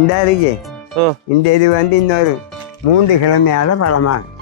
இந்த இருக்கு இந்த இது வந்து இன்னொரு 3 கிழமையால பழமாகும்.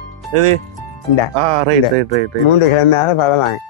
இந்த 3 கிழமையால பழமாகும்.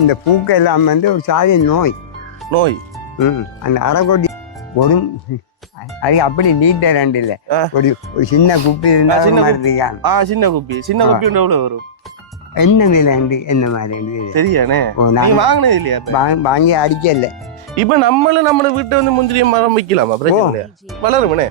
இந்த பூக்கள் எல்லாம் வந்து ஒரு சாதி நோய். அந்த அரைக்கொடி ஒரு அது அப்படி நீட்ட ரெண்டு இல்லை, ஒரு சின்ன குப்பி இருந்தா சின்ன குப்பி வரும். என்ன விலை என்ன மாதிரி சரியானே வாங்கினது இல்லையா? வாங்கி அடிக்கல. இப்ப நம்மள வீட்டை வந்து முந்திரிய மரம் வைக்கலாமா? வளருமே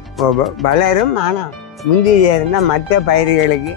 வளரும். ஆனா முந்திரியா இருந்தா மற்ற பயிர்களுக்கு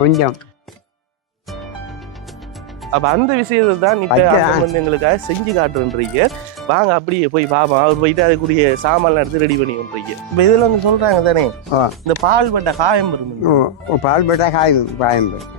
கொஞ்சம். அப்ப அந்த விஷயத்தை தான் இப்ப வந்து எங்களுக்காக செஞ்சு காட்டுன்றீங்க. வாங்க அப்படியே போய் பாப்போம். அவர் போயிட்டு அதுக்குரிய சாமான் எடுத்து ரெடி பண்ணி பண்றீங்க. இப்ப இதுல வந்து சொல்றாங்க தானே இந்த பால் பட்டா காயம் பெறும். பால் பட்டா காயம் பெறும்.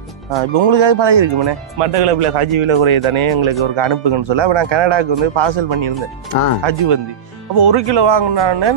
இப்போ உங்களுக்கு அது பழகி இருக்குமே மட்டக்களப்பில் காஜி விலை குறைய தானே எங்களுக்கு ஒரு அனுப்புங்கன்னு சொல்ல. அப்போ நான் கனடாவுக்கு வந்து பார்சல் பண்ணியிருந்தேன் காஜு வந்து. அப்போ 1 கிலோ வாங்கினான்னு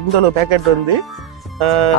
இந்த அளவு பேக்கெட் வந்து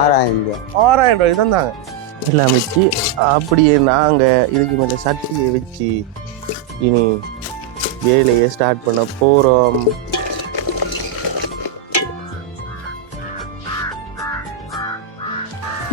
6000 ரூபாய் தந்தாங்க. எல்லாம் வச்சு அப்படியே நாங்கள் இதுக்கு மேலே சட்டியை வச்சு இனி வேலையை ஸ்டார்ட் பண்ண போகிறோம்.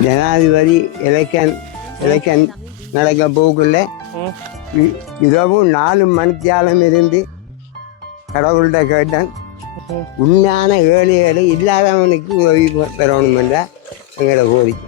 ஜனாதிபதி எலெக்ஷன் நடக்க போக்குள்ள இரவும் 4 மணித்தியாலம் இருந்து கடவுள்கிட்ட கேட்டேன், உண்மையான ஏழைகளை இல்லாதவனுக்கு உதவி பெறணும் என்ற எங்களோட கோரிக்கை.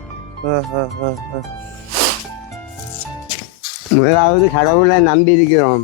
முதலாவது கடவுளை நம்பி இருக்கிறோம்,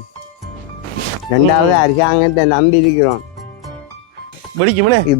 2வது அரசாங்கத்தை நம்பி இருக்கிறோம்.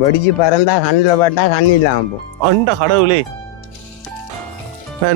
படிச்சு பறந்தா கண்ணில் பட்டா கண் இல்லாமல் போ அண்ட கடவுளே.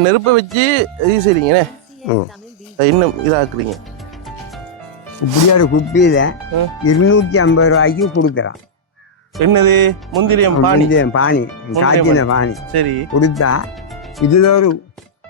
நெருப்பை வச்சு இது சரிங்கண்ணே இன்னும் இதாக்குறீங்க. இப்படியா ஒரு குப்பியில 250 ரூபாய்க்கு கொடுக்குறான். என்னது? முந்திரியம் பானி காய்ச்சின பானி. சரி கொடுத்தா இதுல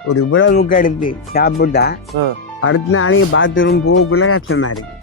ஒரு இவ்வளவுக்கு எடுத்து சாப்பிட்டா அடுத்த நாளைக்கு பாத்ரூம் போக்குள்ள கஷ்டமா இருக்கு.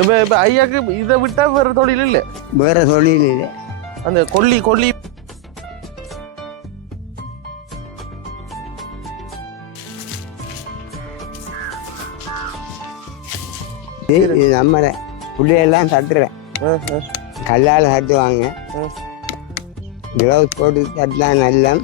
இப்ப ஐயாக்கு இதை விட்டா வேற தொழில் இல்லை? வேற தொழில் இல்லை. அந்த கொல்லி நம்ம பிள்ளையெல்லாம் தட்டுறேன், கல்லால் தட்டுவாங்க, கிளவுஸ் போட்டு தட்டா நல்ல.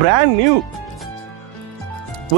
பிராண்ட் நியூ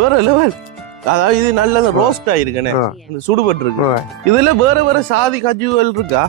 வேற லெவல். அதாவது இது நல்ல ரோஸ்ட் ஆயிருக்கனே, சுடுபட்டு இருக்கு. இதுல வேற சாதி கஜுவல் இருக்கா?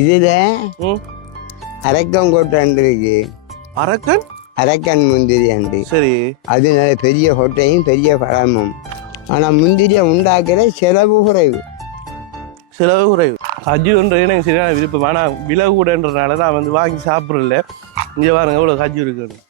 இதுல அரக்கம் கோட்டாண்டு இருக்கு. அரக்கன் முந்திரி அண்டு. சரி, அது நல்ல பெரிய கொட்டையும் பெரிய பழமும். ஆனா முந்திரியை உண்டாக்குற செலவு குறைவு. கஜுன்றது எனக்கு சரியான விருப்பம். ஆனா விலை கூடன்றதுனால நான் வந்து வாங்கி சாப்பிடல. இங்க பாருங்க எவ்வளவு கஜு இருக்கு.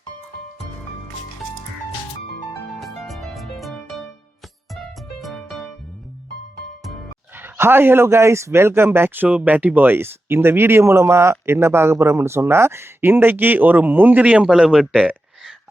Hi hello guys, welcome back to petty boys. இந்த வீடியோ மூலமாக என்ன பார்க்க போகிறோம்னு சொன்னால், இன்றைக்கு ஒரு முந்திரியம் பழ வேட்டை.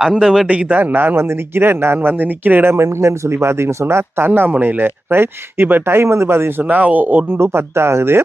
அந்த வேட்டைக்கு தான் நான் வந்து நிற்கிற இடம் எங்கன்னு சொல்லி பார்த்தீங்கன்னு சொன்னால் தன்னாமனையில். ரைட், இப்போ டைம் வந்து பார்த்தீங்கன்னு சொன்னால் 1:10 ஆகுது.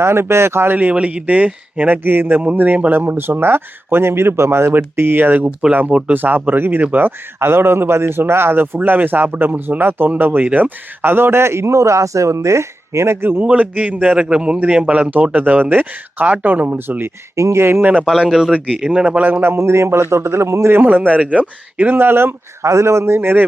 நான் இப்போ காலையிலேயே வலிக்கிட்டு எனக்கு இந்த முந்திரியம் பழம்னு சொன்னால் கொஞ்சம் விருப்பம். அதை வெட்டி அதுக்கு உப்புலாம் போட்டு சாப்பிட்றதுக்கு விருப்பம். அதோட வந்து பார்த்தீங்கன்னு சொன்னால் அதை ஃபுல்லாகவே சாப்பிட்டோம்னு சொன்னால் தொண்டை போயிடும். அதோட இன்னொரு ஆசை வந்து எனக்கு உங்களுக்கு இந்த இருக்கிற முந்திரியம் பழம் தோட்டத்தை வந்து காட்டணும்னு சொல்லி. இங்கே என்னென்ன பழங்கள் இருக்குது, என்னென்ன பழங்கள்னா முந்திரியம் பழ தோட்டத்தில் முந்திரியம் பழம் தான் இருக்கும். இருந்தாலும் அதில் வந்து நிறைய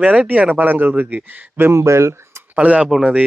வெரைட்டியான பழங்கள் இருக்குது. வெம்பல், பழுதா போனது,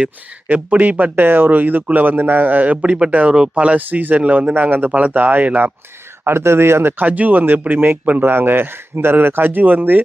எப்படிப்பட்ட ஒரு இதுக்குள்ளே வந்து எப்படிப்பட்ட ஒரு பழ சீசனில் வந்து நாங்கள் அந்த பழத்தை ஆயலாம். அடுத்தது அந்த கஜு வந்து எப்படி மேக் பண்ணுறாங்க, இந்த இருக்கிற கஜு வந்து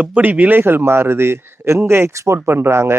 எப்படி விலைகள் மாறுது, எங்கே எக்ஸ்போர்ட் பண்ணுறாங்க.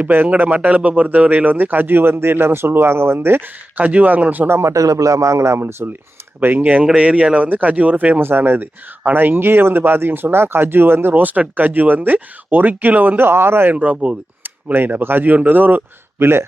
இப்போ எங்களோட மட்டக்களப்பை பொறுத்தவரையில் வந்து கஜு வந்து எல்லாரும் சொல்லுவாங்க வந்து கஜு வாங்கணும்னு சொன்னால் மட்டக்களப்பில் வாங்கலாம்னு சொல்லி. இப்போ இங்கே எங்களோட ஏரியாவில் வந்து கஜு ஒரு ஃபேமஸானது. ஆனால் இங்கேயே வந்து பார்த்தீங்கன்னு சொன்னால் கஜு வந்து ரோஸ்டட் கஜு வந்து 1 கிலோ வந்து 6000 ரூபா போகுது விலையில. அப்போ கஜுன்றது ஒரு விலை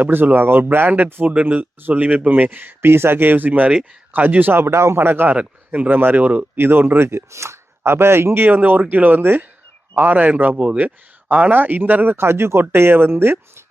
எப்படி சொல்லுவாங்க, ஒரு பிராண்டட் ஃபுட்டுன்னு சொல்லி வைப்போமே, பீஸா கேஎஃப்சி மாதிரி. கஜு சாப்பிட்டா அவன் பணக்காரன் என்ற மாதிரி ஒரு இது ஒன்று இருக்குது. அப்போ இங்கே வந்து 1 கிலோ வந்து 6000 ரூபா போகுது. ஆனால் இந்த இருக்கிற கஜு கொட்டையை வந்து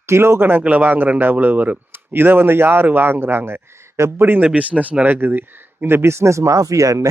கிலோ கணக்கில் வாங்குறேன்டா அவ்வளோ வரும். இதை வந்து யார் வாங்குறாங்க, எப்படி இந்த பிஸ்னஸ் நடக்குது, இந்த பிஸ்னஸ் மாஃபியா என்ன,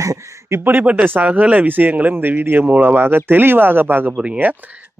இப்படிப்பட்ட சகல விஷயங்களும் இந்த வீடியோ மூலமாக தெளிவாக பார்க்க போகிறீங்க.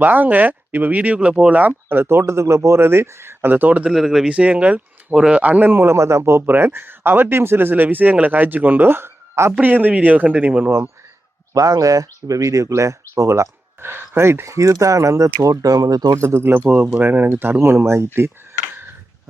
வாங்க இப்போ வீடியோக்குள்ளே போகலாம். அந்த தோட்டத்துக்குள்ளே போகிறது, அந்த தோட்டத்தில் இருக்கிற விஷயங்கள், ஒரு அண்ணன் மூலமாக தான் போகிறேன். அவர்கிட்டையும் சில விஷயங்களை காய்ச்சி கொண்டு அப்படியே இந்த வீடியோவை கண்டினியூ பண்ணுவோம். வாங்க இப்போ வீடியோக்குள்ளே போகலாம். ரைட், இதுதான் அந்த தோட்டம். அந்த தோட்டத்துக்குள்ளே போக போகிறேன். எனக்கு தடுமணம் ஆகிட்டு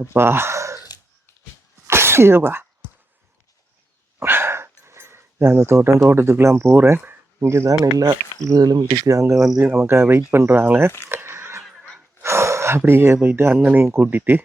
அப்பா ஐயோப்பா. அந்த தோட்டத்துக்குலாம் போகிறேன். இங்கே தான் எல்லா இதுகளும் இருக்குது. அங்கே வந்து நமக்கு வெயிட் பண்ணுறாங்க. அப்படியே போயிட்டு அண்ணனையும் கூட்டிட்டு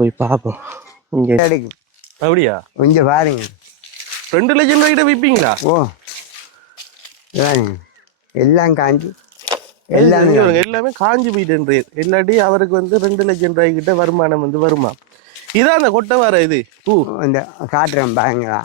போய் பார்ப்போம். இங்கே கிடைக்கும். அப்படியா? கொஞ்சம் பாருங்க. 2 லட்சம் ரூபாய்கிட்ட விற்பீங்களா? ஓ எல்லாம் காஞ்சி எல்லாமே காஞ்சி போயிட்டு. இல்லாட்டி அவருக்கு வந்து 2 லட்சம் ரூபாய்கிட்ட வருமானம் வந்து வருமா? இதான் அந்த கொட்டை வர இது பூ. இந்த காட்டுறேன் பாருங்களா.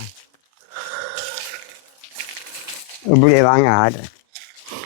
இப்படியே வாங்க காட்டுறேன்.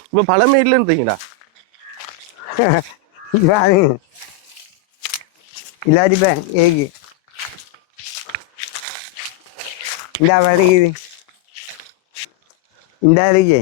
இப்போ பழமே இல்லைன்றீங்களா? பாருங்க. இல்லாட்டிப்ப ஏக்கு இந்த வருகுது. இந்த இருக்கு.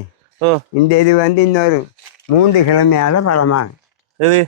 இந்த இது வந்து இன்னொரு 3 கிழமையால பழமாங்க. இது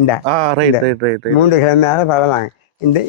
இந்த 3 கிழமையால பழமாங்க.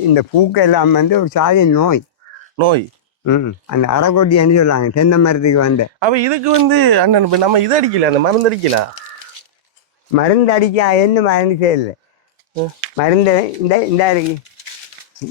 இந்த பூக்கெல்லாம் வந்து ஒரு சாதி நோய். அந்த அரைக்கொட்டின்னு சொல்லுவாங்க. தென்னை மரத்துக்கு வந்து அப்ப இதுக்கு வந்து அண்ணன் நம்ம இது அடிக்கல, அந்த மருந்து அடிக்கல. மருந்து அடிக்க என்ன மருந்து செய்யல. மருந்து இந்த இருக்கு.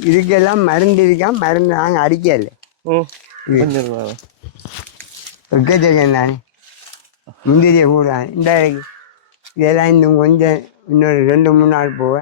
இதுக்கெல்லாம் மருந்து இருக்காம மருந்து நாங்கள் அடிக்கல. தானே முந்திரிய கூட இந்த இருக்கு. இதெல்லாம் இன்னும் கொஞ்சம் இன்னொரு 2-3 நாள் போக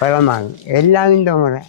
பழமாகும். எல்லாம் இந்த முறை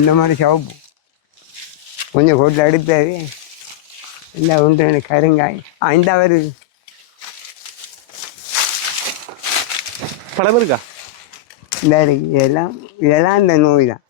இந்த மாதிரி சிவப்பு கொஞ்சம் கொண்டு அடுத்தது எல்லாம் ஒன்று கருங்காய். இந்த வருது பழம் இருக்கா? இந்த இருக்கு. இதெல்லாம் இந்த நோய் தான்.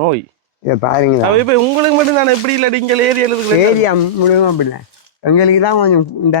நோய் இதை பாருங்களா. இப்போ உங்களுக்கு மட்டும் நான் எப்படி இல்லை, நீங்கள் ஏரியா முழுவதும் அப்படின்னா எங்களுக்கு தான் கொஞ்சம் இந்த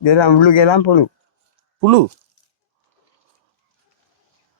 இதெல்லாம் உள்ளுக்கெல்லாம் புழு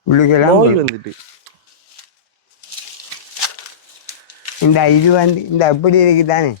உள்ளுக்கெல்லாம் நோய் வந்துட்டு. இந்த இது வந்து இந்த எப்படி இருக்குதானே.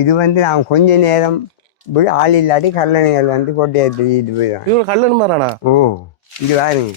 இது வந்து நான் கொஞ்ச நேரம் ஆள் இல்லாட்டி கல்லணைகள் வந்து கொட்டையை தூக்கிட்டு போயிடுவாங்க. கல்லணை மாறானா? ஓ இது பாருங்க.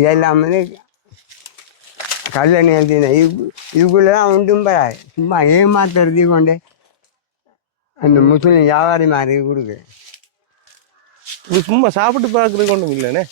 இதெல்லாம் வந்து கல்லணைகள் இதுக்குள்ளதான் ஒன்றும் பராது. சும்மா ஏமாத்துறதுக்கு கொண்டு அந்த முஸ்லிம் வியாபாரி மாதிரி கொடுக்கு. சும்மா சாப்பிட்டு பார்க்கறதுக்கு ஒன்றும் இல்லைண்ணே.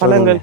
பழங்கள்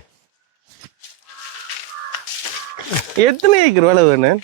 எத்தனை ஏக்கர் வேலை வேணும்?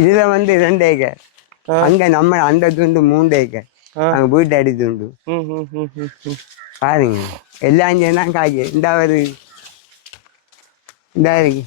இதுல வந்து 2 ஏக்கர். அங்க நம்ம அந்த துண்டு 3 ஏக்கர். அங்க வீட்டு அடி துண்டு பாருங்க. எல்லாம் சேர்ந்தான் காய்க்கு. இந்த வருது. இந்த இருக்கு.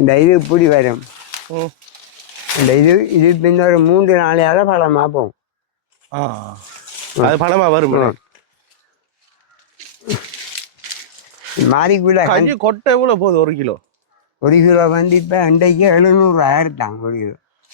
இந்த இது இப்படி வரும். இந்த இது பின்னொரு 3-4 பழமா போகும். அது பழமா வரும். மாறிக்குள்ள கொட்டை எவ்வளோ போகுது? 1 கிலோ? 1 கிலோ வந்து இப்போ இன்றைக்கு 700 எடுத்தாங்க.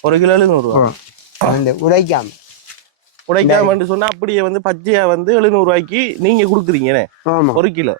1 கிலோ 700 ரூபா. அந்த உடைக்காம சொன்னா அப்படியே வந்து பச்சையா வந்து 700 ரூபாய்க்கு நீங்க கொடுக்குறீங்கண்ணே 1 கிலோ.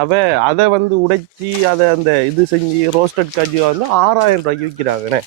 அப்ப அதை வந்து உடைச்சி அதை அந்த இது செஞ்சு ரோஸ்டட் காஜு வந்து 6000 ரூபாய்க்கு விற்கிறாங்கண்ணே.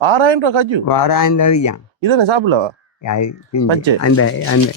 6000 ரூபா காஜு? 6000 ரூபாய்க்கு இதானே சாப்பிடவா? பச்சை அந்த அந்த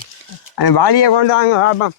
அந்த வாளியை கொண்டு வாங்க பாப்போம்.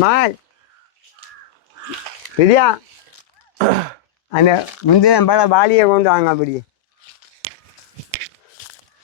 மால் சரியா? அந்த முந்தின பழ வாளியை கொண்டு வாங்க. அப்படியே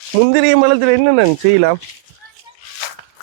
முந்திரிய பழத்தில் என்னென்ன செய்யலாம்?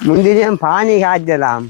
முந்திரியம் பானி காய்ச்சலாம்.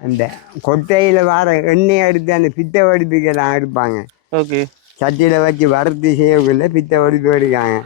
அந்த கொட்டையில் வர எண்ணெயை எடுத்து அந்த பித்த வடிப்புக்கெல்லாம் எடுப்பாங்க. ஓகே. சட்டியில் வச்சு வறுத்து செய்யக்குள்ள பித்த வடிப்பு எடுக்காங்க.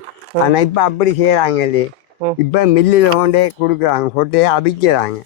ஆனால் இப்போ அப்படி செய்கிறாங்க இல்லையே. இப்போ மில்லில் கொண்டே கொடுக்குறாங்க. கொட்டையை அவிக்கிறாங்க.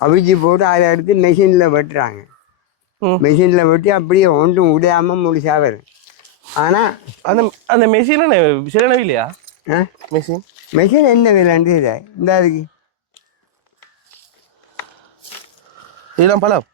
அவிச்சு போட்டு அதை எடுத்து மெஷினில் வெட்டுறாங்க. மெஷினில் வெட்டி அப்படியே ஒன்றும் உடையாமல் முழுசாக வரும். ஆனால் அந்த அந்த மெஷின் சிறனவே இல்லையா? மெஷின் என்ன விலைன்னு இல்லை. இந்த இருக்கு. இதெல்லாம் பழம்.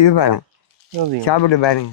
இது பழம் சாப்பிட்டு பாருங்க.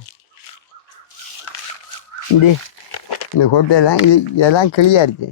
இந்த கொட்டையெல்லாம் இதெல்லாம் கிளியாக இருக்கு.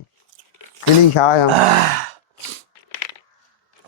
கிளி சாதம்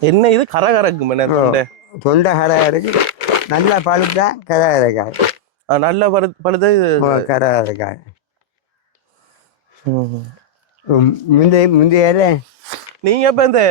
என்ன இது கரகரக்கு தொண்டை கரகருக்கு. நல்லா பழுத்தா கரகரக்காது. நல்லா பழுத்த கரகரக்காது. முந்தைய நீங்க இப்ப இந்த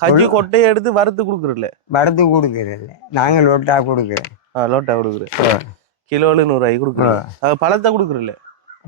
கஜு கொட்டையை எடுத்து வறுத்து கொடுக்குறல? வறுத்து கொடுக்குறதில்ல, நாங்கள் லோட்டா கொடுக்குறேன். லோட்டா கொடுக்குறேன். கிலோவில் 100 ரூபாய்க்கு கொடுக்குறேன். அது பழத்தை கொடுக்குறல?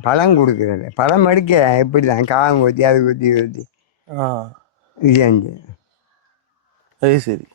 பழம் கொடுக்குறதில்ல, பழம் மடிக்க எப்படி தான் காகம் கொத்தி அது கொத்தி கொத்தி இது அஞ்சு. அது சரி.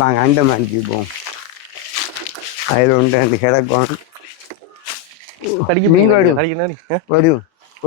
வாங்க அந்த மாதிரி போவோம். அதில் ஒன்று அந்த கிடக்கும்.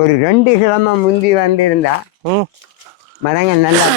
ஒரு 2 கிழமை முந்தி வந்திருந்தா மரங்கள் நல்லா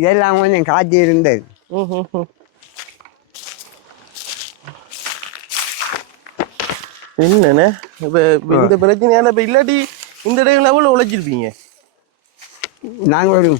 இதெல்லாம் கொஞ்சம் காய்ச்சி இருந்தது. என்னண்ணே இப்ப இந்த பிரச்சனையால இப்ப இல்லாட்டி இந்த டைம்ல எவ்வளவு உழைச்சிருப்பீங்க? நாங்கள் ஒரு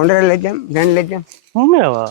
1.5 லட்சம் 2 லட்சம். உண்மையாவா?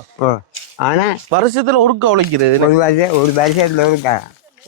ஆனா வருஷத்துல ஒருக்கா உழைக்கிறது? ஒரு வருஷத்துல ஒருக்கா.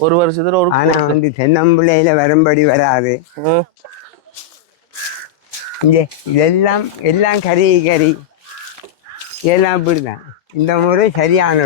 ஒரு வருஷத்துல ஒரு. ஆனா வந்து தென்னம்பிள்ளையில வரும்படி வராது. இங்க இதெல்லாம் எல்லாம் கறி எல்லாம் இப்படிதான். இந்த முறை சரியான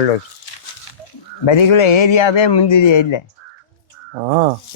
வரிக்குள்ள ஏரியாவே முந்திரி இல்லை.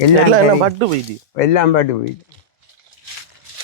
எல்லாம் பட்டு போயிட்டு. எல்லாம் பட்டு போயிட்டு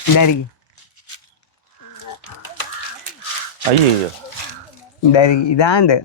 இந்த இருக்கு. ஐயோ இந்த இருக்கு.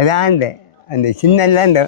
அதான் அந்த சின்னெல்லாம் இந்த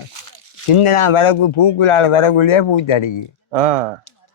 சின்னலாம் வரக்கு பூக்குள்ளால வரக்குள்ளே பூச்சடிக்கு.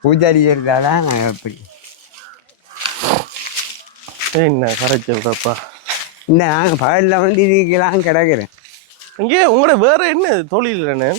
பூச்சடிக்கிறதாதான் எப்படி என்ன கரைச்சப்பா. இந்த நாங்கள் பகலில் வந்து இதுக்கெல்லாம் கிடக்குறேன். இங்கே உங்களோட வேற என்ன தொழில் இல்லைன்னு?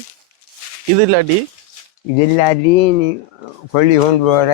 இது இல்லாட்டி நீ கொல்லி கொண்டு போகிற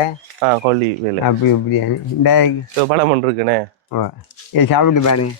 கொல்லி வேலை அப்படி இப்படியானு இந்த பழம் ஒன்று இருக்குண்ணே. இது சாப்பிட்டு பாருங்க.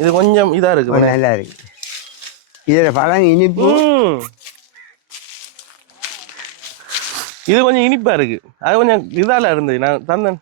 இது கொஞ்சம் இதா இருக்கு, நல்லா இருக்கு. இதில் பழம் இனிப்பு. இது கொஞ்சம் இனிப்பா இருக்கு. அது கொஞ்சம் இதால இருந்தது நான் தந்தேன்.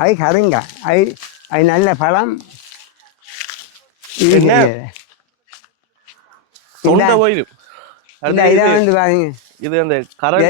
அது கருங்க. அது நல்ல பழம். தொண்டை போயிடும். வந்து பாருங்க. இது அந்த கரல்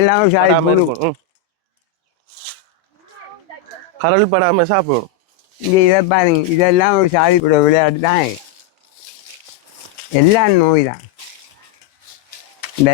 இருக்கும். கரல் படாம சாப்பிடும். இங்கே இதை பாருங்க. இதெல்லாம் ஒரு சாதி கூட விளையாட்டு தான். எல்லாம் நோய் தான். இந்த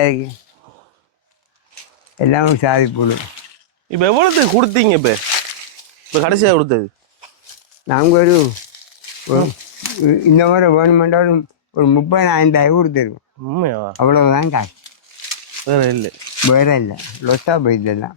எல்லாம் ஒரு சாதி போடு. இப்போ எவ்வளோது கொடுத்தீங்க? இப்போ கடைசியாக கொடுத்தது நாங்கள் இந்த முறை வேணுமெண்டா ஒரு 30,000 கொடுத்துருக்கோம். அவ்வளவுதான் காசு. வேற இல்லை லொஸ்ஸா போயிட்டுலாம்.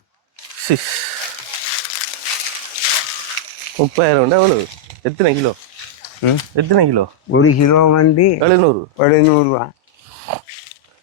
30,000 எவ்வளவு? எத்தனை கிலோ? ஒரு கிலோ வந்து 700 ரூபா.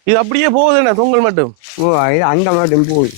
இது அப்படியே போகுதுண்ணா தொங்கல் மட்டும்? இது அந்த மட்டும் போகுது.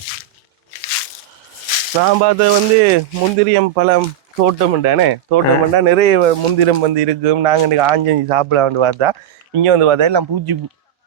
நான் பார்த்த வந்து முந்திரியம் பழம் தோட்டம்ண்டானே. தோட்டம்ண்டா நிறைய முந்திரம் வந்து இருக்கும். நாங்கள் இன்னைக்கு ஆஞ்சு சாப்பிடலாம்னு பார்த்தா இங்கே வந்து பார்த்தா எல்லாம் பூச்சி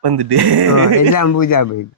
வந்துட்டு எல்லாம் பூஜா போயிட்டு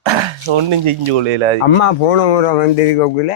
ஒன்றும் செஞ்சு கொள்ளையில. அம்மா போன முறை வந்திருக்கக்குள்ள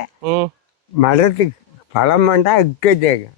மரத்துக்கு பழம் வேண்டா இக்கச்சேக்கும்.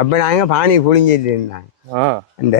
அப்போ நாங்கள் பானி புழிஞ்சிட்டு இருந்தாங்க. அந்த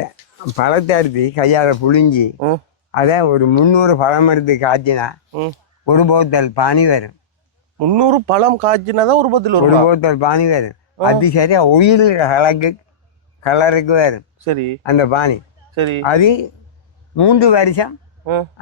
பழத்தை எடுத்து கையால் புழிஞ்சி அதை ஒரு 300 பழம் எடுத்து காய்ச்சினா ஒரு போத்தல் பானி வரும். 300 பழம் காய்ச்சினாதான் ஒரு போத்தல் பானி வரும். அது சரியா ஒயில் கலருக்கு வரும். சரி அந்த பானி. சரி அது 3 வருஷம்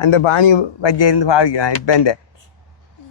அந்த பானி வச்சிருந்து பாதிக்கலாம்.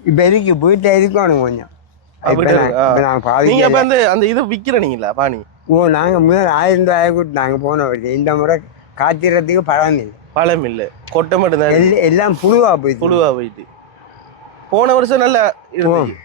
இப்ப இருக்கு வீட்டில் இருக்கணும் கொஞ்சம். விக்கிறீங்களா பானி? நாங்க முதல் 1000 ரூபாய் கொடுத்து நாங்க போன வருஷம். இந்த முறை காய்ச்சறதுக்கு பழம் இல்லை கொட்டை மட்டும் எல்லாம் புழுவா போயிட்டு. போன வருஷம் நல்லா இருந்துச்சு.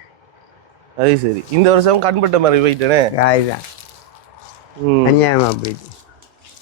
அது சரி. இந்த வருஷம் கண்பட்ட மாதிரி போயிட்டேனே. அதுதான் அநியாயமா போயிட்டு.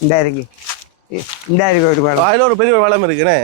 இந்த இருக்கு ஒரு பழம். அதில் ஒரு பெரிய வளம் இருக்குண்ணே.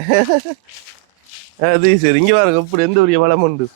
அது சரி. இங்கே பாருங்க இப்படி எந்த பெரிய வளம் உண்டு.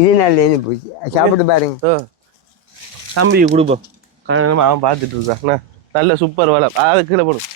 இது நல்ல போச்சு. சாப்பிட்டு பாருங்க. தம்பி கொடுப்போம். அவன் பார்த்துட்டு இருக்கான். நல்ல சூப்பர் வளம். அதை கீழே போடும்.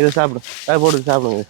இதை சாப்பிடும். அதை போட்டு சாப்பிடுங்க.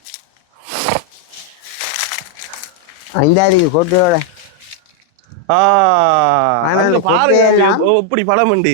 5 கொட்டையோட இப்படி பழம் உண்டு.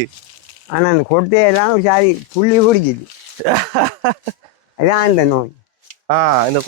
ஆனா அந்த கொட்டையெல்லாம் ஒரு சாதி புள்ளி குடிக்குது. அதான் அந்த நோய். இந்த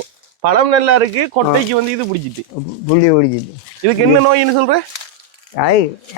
பழம் நல்லா இருக்கு, கொட்டைக்கு வந்து இது பிடிச்சிட்டு புள்ளி குடிக்குது. இதுக்கு என்ன நோயின்னு சொல்ற?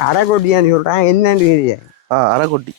அரைக்கொட்டியான்னு சொல்றான். என்னன்னு தெரியாது. அரைக்கொட்டி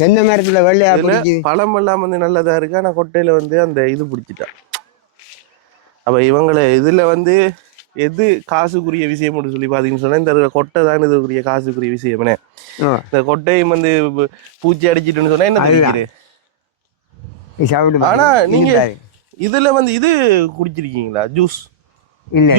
தென்னை மரத்துல வெள்ளையா பழம் எல்லாம் வந்து நல்லதா இருக்கு. ஆனா கொட்டையில வந்து அந்த இது பிடிச்சிட்டா. அப்ப இவங்களை இதுல வந்து எது காசுக்குரிய விஷயம் சொல்லி பாத்தீங்கன்னு சொன்னா இந்த கொட்டை தான் இதுக்குரிய காசுக்குரிய விஷயம்னே. இந்த கொட்டையும் வந்து பூச்சி அடிச்சிட்டுன்னு சொன்னா என்ன தெரியுது. ஆனா நீங்க இதுல வந்து இது குடிச்சிருக்கீங்களா ஜூஸ்?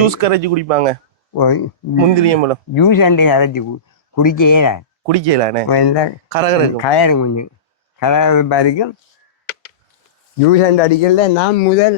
ஜூஸ் கரைச்சி குடிப்பாங்க முந்திரியம்பழம் ஜூஸ் அண்டு கரைச்சி குடிக்கலானே கரைக்கும் கொஞ்சம் கரகரப்பா இருக்கும். ஜூஸ் அண்டு அடிக்கல. நான் முதல்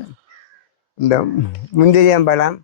இந்த முந்திரியம்பழம்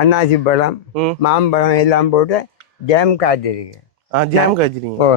அன்னாசி பழம் மாம்பழம் எல்லாம் போட்டு ஜாம் காய்ச்சிருக்கு. ஜாம் காய்ச்சிருக்கீங்க? ஓ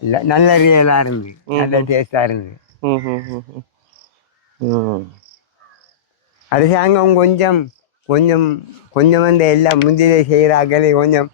இல்லை, நல்ல ரியலாக இருந்து நல்ல டேஸ்டாக இருந்து. அரசாங்கம் கொஞ்சம் கொஞ்சம் கொஞ்சம் வந்து எல்லாம் முந்திரி செய்கிறாங்களே கொஞ்சம்.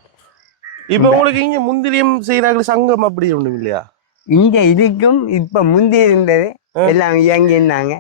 இப்ப உங்களுக்கு இங்க முந்திரியம் செய்யறாங்க சங்கம் அப்படி ஒண்ணும் இல்லையா? இங்க இதுக்கும் இப்ப முந்திரி இருந்தது எல்லாம் இயங்கினாங்க.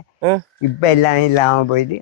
இப்ப எல்லாம் இல்லாம போயிட்டு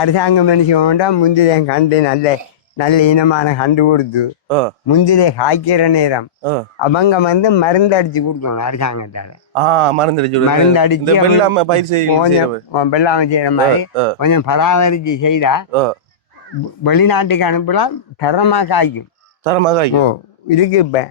அரசாங்கம் என்ன செய்வோம்டா முந்திரியம் கண்டு நல்ல நல்ல இனமான கண்டு கொடுத்து முந்திரியை காய்க்கிற நேரம் அவங்க வந்து மருந்து அடிச்சு கொடுக்கணும் அரசாங்கத்தால. மருந்து அடிச்சு வெள்ளாம செய்யற மாதிரி கொஞ்சம் பராமரிச்சு செய்தா வெளிநாட்டுக்கு அனுப்பலாம். தரமா காய்க்கும். இதுக்கு இப்ப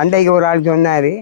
அண்டைக்கு ஒரு ஆள் சொன்னாரு,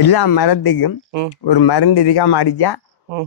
எல்லா மரத்துக்கும் ஒரு மருந்து இருக்காம அடிச்சா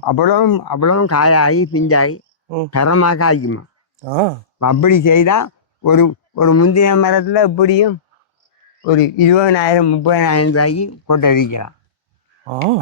அவ்வளவும் காயாகி பிஞ்சாகி தரமா காய்க்குமா. அப்படி செய்தா ஒரு ஒரு முந்தின மரத்துல எப்படியும் ஒரு 20,000 30,000 ரூபாய்க்கு கொட்டை விற்கலாம்.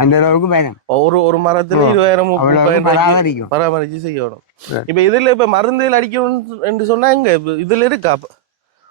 அந்த அளவுக்கு பயணம். ஒரு மரத்துல 20,000 பராமரிச்சு செய்யணும். இப்ப இதுல இப்ப மருந்துகள் அடிக்கணும் என்று சொன்னா இங்க இதுல இருக்கா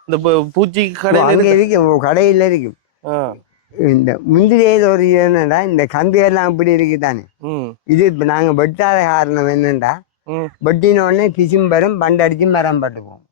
இந்த பூச்சி கடையில இருக்கும்? கடையில இருக்கும். இந்த முந்திரியில ஒரு என்னடா இந்த கம்பி எல்லாம் இப்படி இருக்குதானே. இது இப்ப நாங்க வெட்டாத காரணம் என்னண்டா, வெட்டின உடனே பிசும்பரும் பண்டடிச்சு மரம் பட்டுக்குவோம்.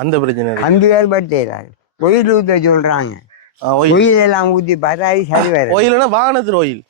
அந்த பிரச்சனை கம்பிகள் பட்டேறாரு. ஒயில் ஊத்த சொல்றாங்க. ஒயில் எல்லாம் ஊத்தி பார்த்தா சரி வேற. ஒயில்னா வாகனத்துல ஒயில்,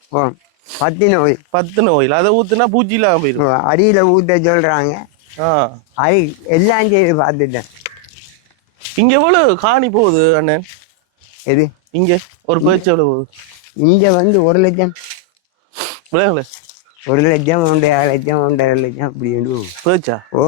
பத்தின ஒயில் அதை ஊத்துனா பூச்சி இல்லாம போயிடும். அடியில ஊத்த சொல்றாங்க. அது எல்லாம் செய்து பார்த்துட்டேன். இங்க எவ்வளவு காணி போகுது அண்ணன்? எது இங்க ஒரு பேச்சு எவ்வளவு போகுது? இங்க வந்து 1 லட்சம், 1 லட்சம் 1.5 லட்சம் 1.5 லட்சம் அப்படி பேச்சா? ஓ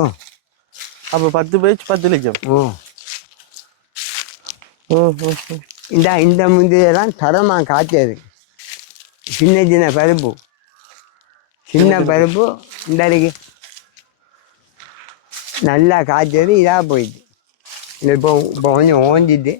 அப்ப 10 பேச்சு 10 லட்சம். இந்த முந்திரியெல்லாம் தரமா காய்ச்சது. சின்ன பருப்பு இந்த இருக்கு நல்லா காய்ச்சது. இதாக போயிட்டு இப்போ கொஞ்சம் ஓஞ்சிட்டு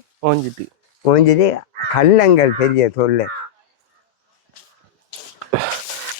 கள்ளங்கள் பெரிய தொல்லை.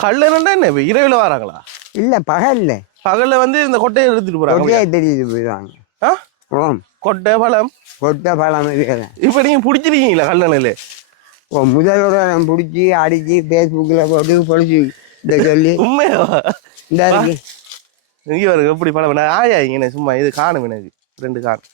கள்ளன்னா என்ன இரவுல வராங்களா? இல்ல பகல்ல வந்து இந்த கொட்டையை எடுத்துட்டு போறாங்க. தெரியுது போயிடுவாங்க. கொட்டை பழம் இருக்கிற. இப்ப நீங்க பிடிச்சிருக்கீங்களா கல்லணையில? முதல்வர பிடிச்சி அடிச்சு பேஸ்புக்ல போட்டு பொழிச்சு இந்த சொல்லி. உண்மையா? இந்த இருக்கு இங்க வருங்க எப்படி பழம் ஆயா இங்க சும்மா இது காணும் எனக்கு 2 காணும்.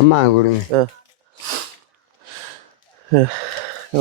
அம்மா கொடுங்க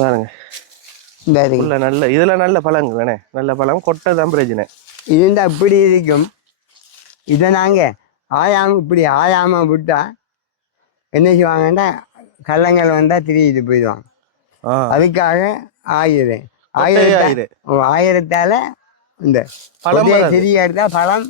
பாருங்க. நல்ல இதுல நல்ல பழங்க தானே, நல்ல பழம். கொட்டை தான் பிரச்சனை. இது அப்படி இருக்கும். இதை நாங்க ஆயாம விட்டா என்ன செய்வாங்கன்னா கள்ளங்கள் வந்தா திரிட்டு போயிடுவாங்க. அதுக்காக ஆயிரத்தால இந்த சிறிய எடுத்தா பழம்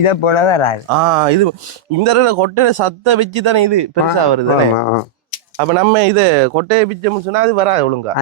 இதை போலதான் வராது. இது இந்த கொட்டையில சத்த வச்சு தானே இது பெருசா வருது. அப்ப நம்ம இது கொட்டையை பிச்சோம்னு சொன்னா அது வராது ஒழுங்கா.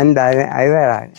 அது வராது.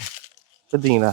பார்த்தீங்களா?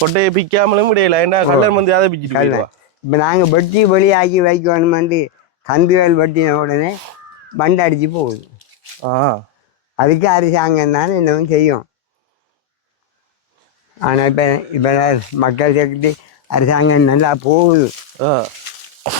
கொட்டையை பிக்காமலும் முடியல. ஏன்னா கல்லர் வந்து அதை பிச்சுட்டு இப்போ நாங்கள் வெட்டி வெளியாக்கி வைக்கணுமெண்டு கந்துகள் வெட்டின உடனே பண்டை அடிச்சு போகுது. அதுக்கு அரசாங்கம் தானே இன்னும் செய்யும். ஆனால் இப்போ மக்கள் சக்தி அரசாங்கம் நல்லா போகுது.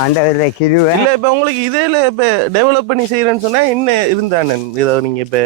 அந்த கிருவை இல்லை. இப்போ உங்களுக்கு இதில் இப்போ டெவலப் பண்ணி செய்கிறேன்னு சொன்னால் என்ன இருந்தானே இதை நீங்கள் இப்போ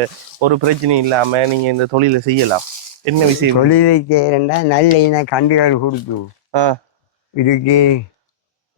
ஒரு பிரச்சனை இல்லாமல் நீங்கள் இந்த தொழிலை செய்யலாம். என்ன விஷயம்? தொழிலை செய்யறேன்னா நல்ல இன கண்டுகள் கொடுத்து இதுக்கு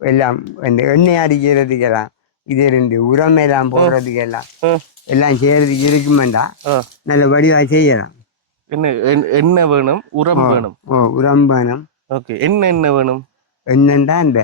எல்லாம் இந்த எண்ணெய் அடிக்கிறதுக்கெல்லாம் இது 2 உரம் எல்லாம் போடுறதுக்கெல்லாம் எல்லாம் செய்யறதுக்கு இருக்குமெண்டா நல்ல வடிவா செய்யலாம். என்ன வேணும்? உரம் வேணும். உரம் வேணும். ஓகே. என்ன வேணும்? என்னண்டா இந்த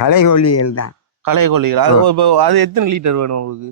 களைகொல்லிகள் தான். களைகொல்லிகள் அது எத்தனை லிட்டர் வேணும் உங்களுக்கு?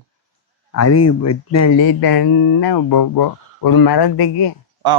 அது எத்தனை லிட்டர்னா ஒரு மரத்துக்கு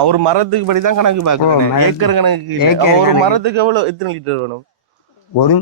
ஒரு மரத்துக்கு படிதான் கணக்கு பாக்குறேன், ஏக்கர் கணக்கு இல்ல. ஒரு மரத்துக்கு எவ்வளவு, எத்தனை லிட்டர் வேணும்? ஒரு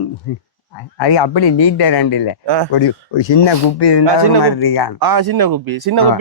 அது அப்படி லிட்டர் ரெண்டு இல்ல, ஒரு ஒரு சின்ன குப்பி இருந்தா சின்ன குப்பி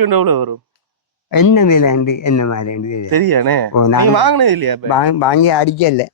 எவ்வளவு வரும்? என்ன விலை என்ன மாதிரி தெரியானே, நீங்க வாங்கினது இல்லையா? வாங்கி அடிக்கல.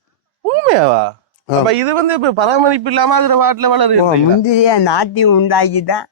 உண்மையாவா? அப்ப இது வந்து இப்ப பராமரிப்பு இல்லாம அதுல வாட்டுல வளருது. முந்திரியா நாட்டி உண்டாக்கிதான்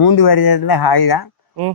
3 வருஷத்துல காய்தான்.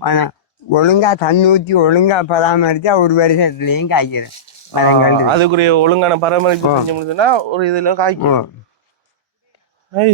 ஆனா ஒழுங்கா தண்ணி ஊற்றி ஒழுங்கா பராமரிச்சா 1 வருஷத்துலயும் காய்க்கிறேன் மரங்கள். அதுக்குரிய ஒழுங்கான பராமரிப்பு செஞ்சு முடிச்சுன்னா ஒரு இதுல காய்க்கும்.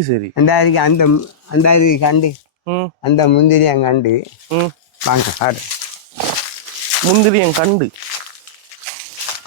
சரி, அந்த கண்டு அந்த முந்திரியம் கண்டு வாங்க பாரு. முந்திரியம் கண்டு,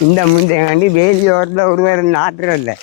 இந்த முந்திரியம் கண்டு வேலியோரத்துல ஒருவர் நாட்டுறதில்ல,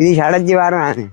இது சடைச்சி வரும்.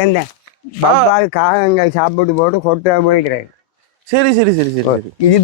ஏந்த பப்பால் காகங்கள் சாப்பிட்டு போட்டு கொட்ட போய்க்கிறாரு. சரி சரி சரி சரி. இது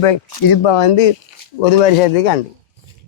இப்ப வந்து 1 வருஷத்துக்கு கண்டு.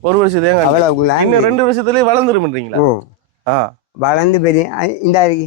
1 வருஷத்துக்கு அவ்வளவுக்குள்ள 2 வருஷத்துலயே வளர்ந்துருமன்றீங்களா? வளர்ந்து பெரிய இந்த இருக்கு.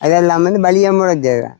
அதெல்லாம் வந்து பலியமோட தேவை.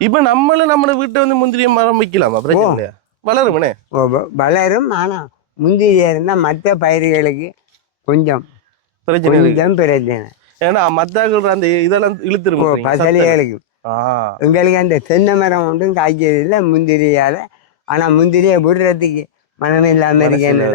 இப்ப நம்மள வீட்டை வந்து முந்திரிய மரம் வைக்கலாமா? பிரச்சனை இல்லையா? வளருமனே? வளரும். ஆனா முந்திரியா இருந்தா மற்ற பயிர்களுக்கு கொஞ்சம் பிரச்சனை. ஏன்னா மத்தாக்கள் அந்த இதெல்லாம் இழுத்துரும் பசலிகளுக்கு. எங்களுக்கு அந்த தென்னை மரம் ஒன்றும் காய்க்கிறது இல்லை முந்திரியால. ஆனா முந்திரியை விடுறதுக்கு மனம் இல்லாம இருக்கேன்னு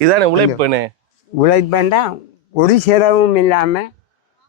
இதானே உழைப்பேனே. உழைப்பேன்டா ஒரு செலவும் இல்லாம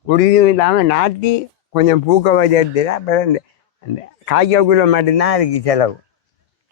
ஒரு இதுவும் இல்லாம நாட்டி கொஞ்சம் பூக்க வச்சு எடுத்துதான் அப்புறம் அந்த காய்க்கக்குள்ள மட்டும்தான் அதுக்கு செலவு.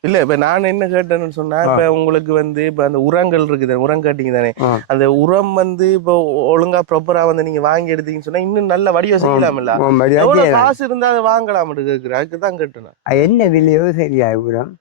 இல்ல இப்ப நான் என்ன கேட்டேன்னு சொன்னா, இப்ப உங்களுக்கு வந்து இப்ப அந்த உரங்கள் இருக்குது, உரம் கேட்டீங்க தானே, அந்த உரம் வந்து இப்போ ஒழுங்கா ப்ராப்பரா வந்து நீங்க வாங்கி எடுத்தீங்கன்னு சொன்னா இன்னும் நல்ல வடிவம் செய்யலாம்ல. எவ்வளவு காசு இருந்தா அதை வாங்கலாம் கேக்குறேன், அதுக்குதான் கேட்டேன். என்ன விலையோ சரியா உரம்?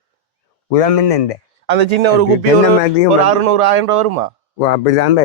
உரம் என்ன அந்த சின்ன ஒரு குப்பி ஒரு 600-1000 ரூபா வருமா? அப்படிதான்.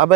அப்ப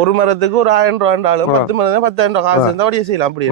ஒரு மரத்துக்கு ஒரு 1000 ரூபாண்டாலும் 10 மரம் 10,000 ரூபாய் காசு இருந்தா வடிவம் செய்யலாம். அப்படி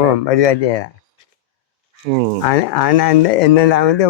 ஆனா என்னெல்லாம் வந்து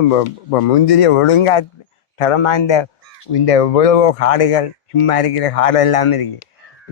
முந்திரிய ஒழுங்கா தரமா இந்த இவ்வளவோ காடுகள் சும்மா இருக்கிற காடு எல்லாமே இருக்கு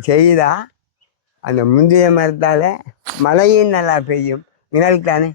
செய்தா அந்த முந்திரிய மரத்தால மழையும் நல்லா பெய்யும். நிழல் தானே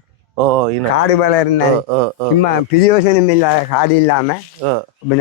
காடு வளர்ந்தானே, சும்மா பிரயோசனம் இல்லாத காடு இல்லாம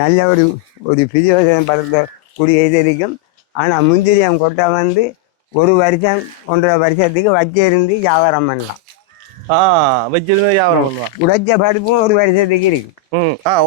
நல்ல ஒரு பிரயோசனம் படுத்த கூடிய இது இருக்கும். ஆனா முந்திரியம் கொட்டை வந்து 1 வருஷம் 1.5 வருஷத்துக்கு வச்சிருந்து வியாபாரம் பண்ணலாம். வச்சிருந்தா வியாபாரம் பண்ணுவான். உடைச்ச பருப்பும் 1 வருஷத்துக்கு இருக்கு.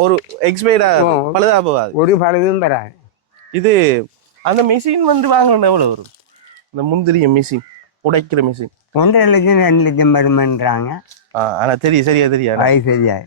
ஒரு எக்ஸ்பைரா பழுதா போகாது, ஒரு பழுதும் பெறாது. இது அந்த மிஷின் வந்து வாங்கணும் எவ்வளவு வரும்? இந்த முந்திரிய மிஷின், உடைக்கிற மிஷின் 1.5 லட்சம் 2 லட்சம் வருமானறாங்க. ஆனா சரியா தெரியாது. அது சரியாது.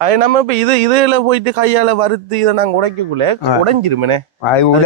அது நம்ம இப்ப இதுல போயிட்டு கையால வறுத்து இதை நாங்க உடைக்கக்குள்ள உடைஞ்சிருமேனே,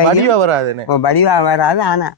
வடிவா வராதுன்னு. வடிவா வராது. ஆனா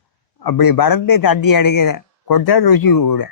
அப்படி வறுத்து தட்டி எடுக்கிற கொட்டை ருசி கூட.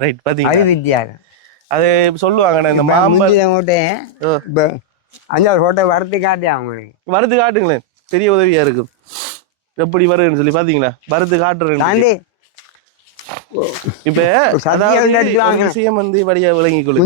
ரைட். பாத்தீங்க, அது வித்தியாசம். அது சொல்லுவாங்க இந்த மாம்பழம் கோட்டையை 5 கோட்டை வறுத்து காட்டி அவங்களுக்கு வறுத்து காட்டுங்களேன், பெரிய உதவியா இருக்கும். எப்படி வருதுன்னு சொல்லி பாத்தீங்களா? வறுத்து காட்டுறேன். இப்ப விஷயம் வந்து வழியா விளங்கி கொள்ளுங்க.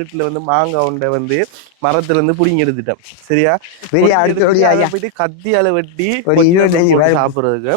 வீட்டுல வந்து மாங்காய் உண்டை வந்து மரத்துல இருந்து புடிங்கி எடுத்துட்டேன். சரியா? போயிட்டு கத்தியால வெட்டி சாப்பிடுறதுக்கு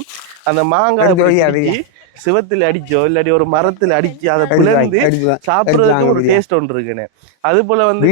அந்த மாங்காய் சிவத்துல அடிச்சோ இல்லாட்டி ஒரு மரத்துல அடிச்சு அதை பிளந்து சாப்பிடுறதுக்கு ஒரு டேஸ்ட் ஒன்று இருக்குன்னு. அது போல வந்து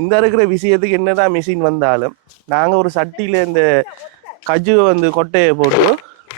இந்த இருக்கிற விஷயத்துக்கு என்னதான் மிஷின் வந்தாலும் நாங்க ஒரு சட்டியில இந்த கஜுவை வந்து கொட்டையை போட்டு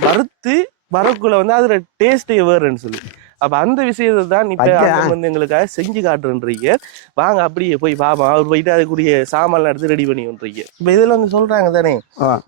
வறுத்து வரக்குள்ள வந்து அதுல டேஸ்டே வேறுன்னு சொல்லி, அப்ப அந்த விஷயத்தை தான் இப்ப வந்து எங்களுக்காக செஞ்சு காட்டுறீங்க. வாங்க அப்படியே போய் பாப்பா. அவர் போயிட்டு அதுக்குரிய சாமான் எடுத்து ரெடி பண்ணி பண்றீங்க. இப்ப இதுல வந்து சொல்றாங்க தானே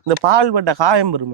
இந்த பால் பட்ட காயம் பெறும்.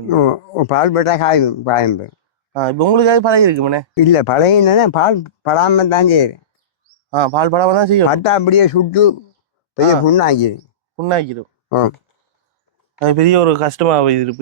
பால் பட்டா காயம் பெறும். இப்ப உங்களுக்காக பழகி இருக்குமே? இல்ல பழகினா பால் படாம தான் செய்யுறேன். பால் படாம தான் செய்யும். பட்டா அப்படியே சுட்டு பெரிய புண்ணாக்கிடும். அது பெரிய ஒரு கஷ்டமா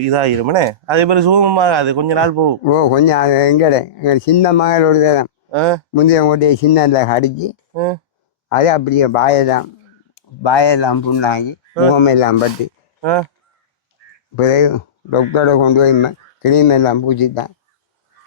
இதாகிருமே. அதே மாதிரி சுகமாக அது கொஞ்ச நாள் போகும். கொஞ்சம் எங்க சின்ன மகளோட தான் முந்தைய கோட்டையை சின்ன அடிச்சு அது அப்படியே பாயெல்லாம் புண்ணாகி முகமெல்லாம் பட்டு பிறகு டாக்டரை கொண்டு போய் கிரீம் எல்லாம் பூச்சித்தான்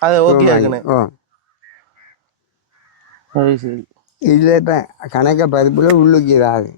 அது ஓகே. இதுல இப்ப கணக்க பருப்புல உள்ளுக்கிறாரு.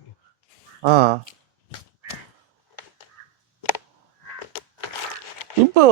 இப்போ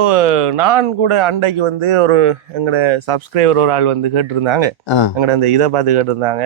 நான் கூட அண்டைக்கு வந்து ஒரு எங்களோட சப்ஸ்கிரைபர் ஒரு ஆள் வந்து கேட்டிருந்தாங்க. எங்கட அந்த இதை பார்த்து கேட்டிருந்தாங்க,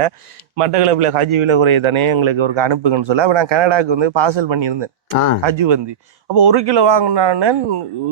மட்டக்களப்பில் ஹஜ்ஜி விலை குறைய தானே எங்களுக்கு ஒரு அனுப்புங்கன்னு சொல்ல. அப்போ நான் கனடாவுக்கு வந்து பார்சல் பண்ணியிருந்தேன் ஹஜ்ஜி வந்து. அப்போ 1 கிலோ வாங்கினான்னு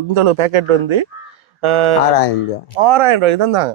இந்த அளவு பேக்கெட் வந்து 6000 ரூபாய் தந்தாங்க.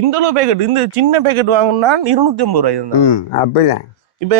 இந்த அளவு பேக்கெட், இந்த சின்ன பேக்கெட் வாங்கினா 250 ரூபாய் இருந்தாங்க. அப்படிதான். இப்ப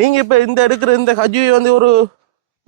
நீங்க இப்ப இந்த எடுக்கிற இந்த ஹஜ்ஜி வந்து ஒரு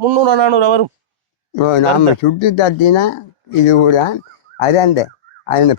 300-400 வரும். நாம சுட்டு தட்டினா இது கூட அது அந்த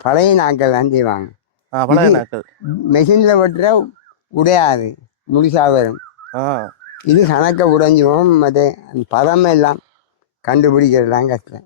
பழைய நாட்கள் தான் செய்வாங்க. பழைய நாட்கள் மெஷின்ல வெட்டுற உடையாது, முழுசா வரும். இது கணக்க உடைஞ்சுவோம். மற்ற பதம் எல்லாம் கண்டுபிடிக்கிறதுலாம் கஷ்டம்.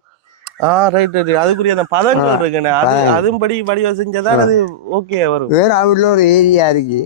Right right. அதுக்குரிய அந்த பதங்கள் இருக்குண்ணே, அதுபடி வடிவ செஞ்சதான் அது ஓகே வரும். வேற அவர்ல ஒரு ஏரியா இருக்கு,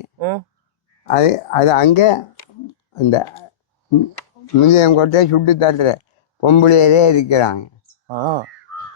அது அங்கே அந்த முந்தியம் கொட்டை சுட்டு தட்டுற பொம்பளையிலே இருக்கிறாங்க.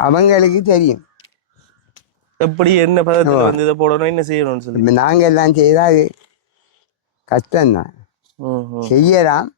அவங்களுக்கு தெரியும் எப்படி என்ன பதத்தில் வந்து இதை போடணும், என்ன செய்யணும்னு சொல்லி. இப்போ நாங்கள் எல்லாம் செய்தால் அது கஷ்டம்தான். செய்யலாம்,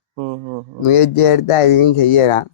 முயற்சி எடுத்தால் அதுக்கும் செய்யலாம்.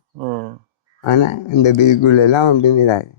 ஆனால் இந்த பிரிக்குள்ளெல்லாம் ஒன்றும் இராது.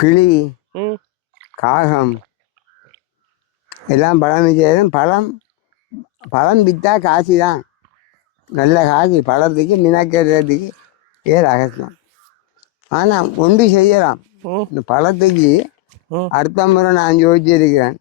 கிளி, காகம் எல்லாம் பழம் செய்யணும். பழம் விற்றா காசு தான், நல்ல காசு. பழத்துக்கு மினக்கிறதுக்கு ஏற கஷ்டம். ஆனால் ஒன்று செய்யலாம். இந்த பழத்துக்கு அடுத்த முறை நான் யோசிச்சிருக்கிறேன்,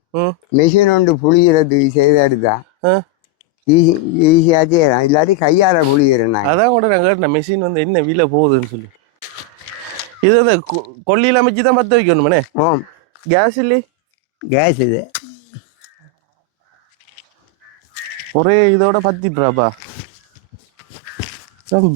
மெஷின் ஒன்று புளிகிறதுக்கு செய்தெடுத்தா ஈஸியாக செய்யலாம். இல்லாட்டி கையால் புளிகிறேன். அதான் கூட நான் கேட்டேன், மெஷின் வந்து என்ன விலை போகுதுன்னு சொல்லி. இது அந்த கொல்லியில் அமைச்சு தான் பற்ற வைக்கணுமே. கேஸ் இல்லை, கேஸ் இது ஒரே இதோட பத்திட்டுறாப்பா.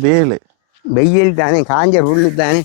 வேலு வெயில் தானே, காஞ்ச புல்லு தானே.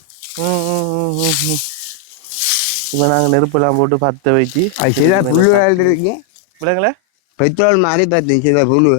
இப்போ நாங்கள் நெருப்பெல்லாம் போட்டு பற்ற வச்சு சில புல்லுகள் இருக்கு விலங்குல பெட்ரோல் மாதிரி பார்த்து சில புல்லு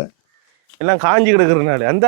எல்லாம் காஞ்சி கிடக்குறதுனால அந்த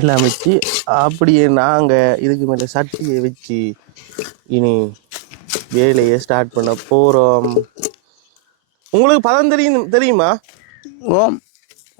எல்லாம் வச்சு அப்படியே நாங்கள் இதுக்கு மேலே சட்டியை வச்சு இனி வேலையை ஸ்டார்ட் பண்ண போகிறோம். உங்களுக்கு பதம் தெரியுமா?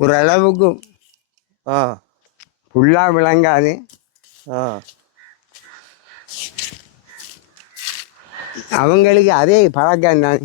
ஒரு அளவுக்கு ஃபுல்லாக விளங்காது. அவங்களுக்கு அதே பழக்கம் தான்.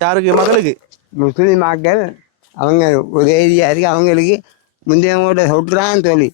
யாருக்கு? மகளுக்கு. முஸ்லீம் மக்கள் அவங்க ஒரு ஏரியா இருக்கு, அவங்களுக்கு முந்தையவங்கள்ட்ட சொல்கிறான்னு சொல்லி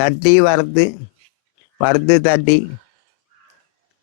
தட்டி வறுத்து தட்டி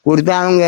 கொடுத்தா அவங்க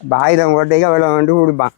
1000 கோட்டைக்கு அவ்வளோ வந்து கொடுப்பான்.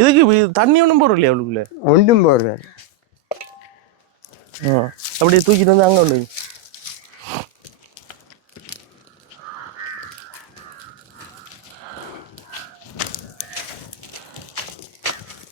இதுக்கு தண்ணி ஒன்றும் போடுற இல்லையா? அவளுக்குள்ள ஒன்றும் போடுறாரு. அப்படியே தூக்கிட்டு வந்து அங்கே ஒன்று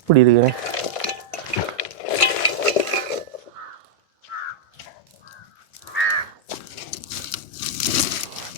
இப்படி இருக்கு.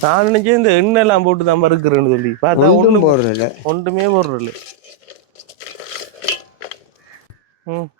நான் நினைச்சேன் இந்த எண்ணெய் எல்லாம் போட்டு தான் மறுக்கிறேன்னு சொல்லி பார்த்தா ஒன்றும் போடுறதில்ல, ஒன்றுமே போடுறதில்ல.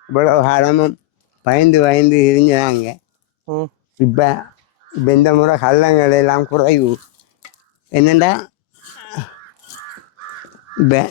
இவ்வளோ காலமும் பயந்து இருஞ்சாங்க. இப்போ இந்த முறை கள்ளங்கள் எல்லாம் குறைவு. என்னண்டா இப்போ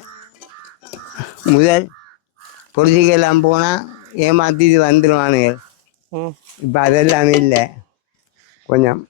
முதல் பொலிசிக்கெல்லாம் போனால் ஏமாற்றிட்டு வந்துடுவானுங்க. இப்போ அதெல்லாம் இல்லை, கொஞ்சம்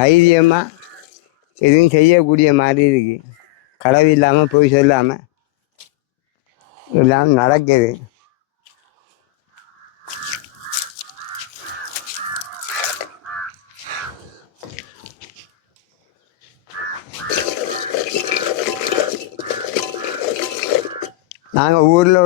தைரியமாக எதுவும் செய்யக்கூடிய மாதிரி இருக்கு. களவு இல்லாமல் போய் சொல்லாமல் எல்லாம் நடக்குது. நாங்கள் ஊரில்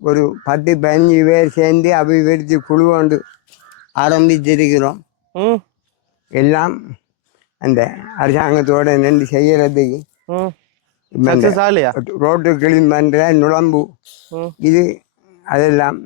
ஒரு 10-15 பேர் சேர்ந்து அபிவிருத்தி குழு கொண்டு ஆரம்பிச்சிருக்கிறோம். எல்லாம் அந்த அரசாங்கத்தோடு நின்று செய்கிறதுக்கு. ரோட்டு கிளீன் பண்ணுற நுழம்பு இது அதெல்லாம்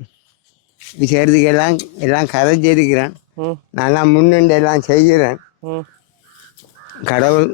செய்கிறதுக்கெல்லாம் எல்லாம் கதைச்சிருக்கிறேன். நான் முன்னின்று எல்லாம் செய்கிறேன். கடவுள்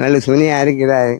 நல்ல துணியாக இருக்கிறாரு.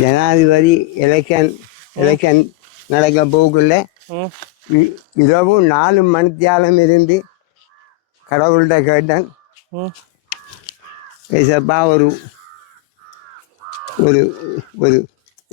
ஜனாதிபதி எலெக்ஷன் நடக்க போக்குள்ள இரவு 4 மணித்தியாலம் இருந்து கடவுள்கிட்ட கேட்டேன். ஏசப்பா ஒரு ஒரு ஒரு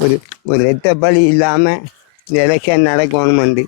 ஒரு ஒரு ரெட்டப்பழி இல்லாமல் இந்த எலெக்ஷன் நடக்கணுமெண்டு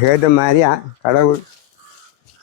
கேட்ட மாதிரியா கடவுள்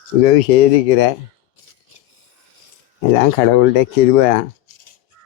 உதவி செய்திருக்கிறார். எல்லாம் கடவுள்கிட்ட கிருபை.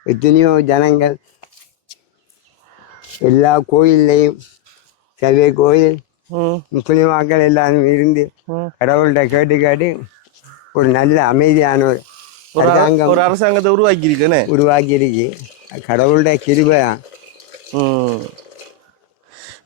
எத்தனையோ ஜனங்கள் எல்லா கோயில்லையும் சர்வே கோயில் முஸ்லிம் மக்கள் எல்லாரும் இருந்து கடவுள்கிட்ட கேட்டு ஒரு நல்ல அமைதியான ஒரு அரசாங்கத்தை உருவாக்கியிருக்கு. கடவுள்கிட்ட கிருபை.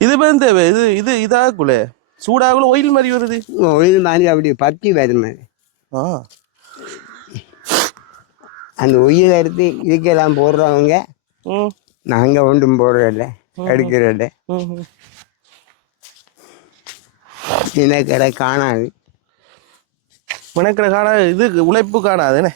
இது தேவை இது இது இதாக்குள்ள சூடாகுள்ள ஒயில் மாதிரி வருது. ஒயில் மாதிரி அப்படி பத்தி வரும். அந்த ஒயில் எடுத்து இதுக்கெல்லாம் போடுறவங்க நாங்கள் ஒன்றும் போடுறதில்ல, எடுக்கிறதில்ல. இனக்கடை காணாது, உனக்கடை காணாது, இது உழைப்பு காணாதுன்னு.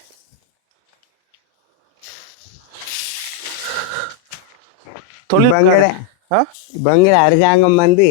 பங்கட அரசாங்கம் வந்து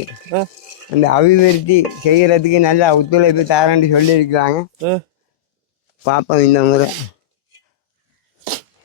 அந்த அபிவிருத்தி செய்கிறதுக்கு நல்லா ஒத்துழைப்பு தரேன்னு சொல்லியிருக்கிறாங்க. பார்ப்போம். இந்த முறை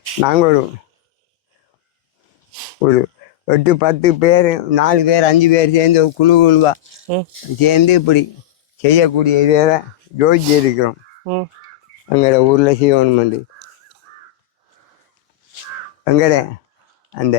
நாங்கள் ஒரு 8-10 பேர், 4 பேர் 5 பேர் சேர்ந்து குழுவா சேர்ந்து இப்படி செய்யக்கூடிய இதை யோசிச்சு இருக்கிறோம். எங்களோட ஊரில் செய்யணுமெண்டு. எங்கட அந்த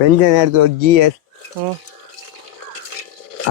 பென்ஷன் எடுத்த ஒரு GS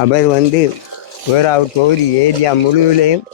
அவர் வந்து வேற தொகுதி ஏரியா முழுவிலையும்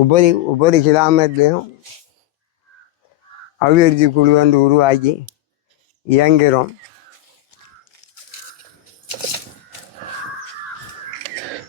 ஒவ்வொரு கிராமத்திலையும் அபிவிருத்தி குழு வந்து உருவாக்கி இயங்குகிறோம்.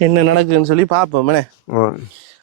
என்ன நடக்குதுன்னு சொல்லி பார்ப்போம்.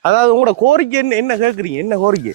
அதாவது உங்களோட கோரிக்கை என்ன கேட்குறீங்க? என்ன கோரிக்கை?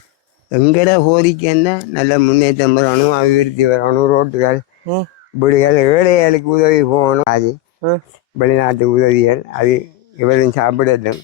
எங்கட கோரிக்கை என்ன? நல்ல முன்னேற்றம் வரணும், அபிவிருத்தி வரணும், ரோட்டுகள், வீடுகள், ஏழைகளுக்கு உதவி போகணும். அது வெளிநாட்டு உதவிகள் அது இவரும் சாப்பிடட்டும்.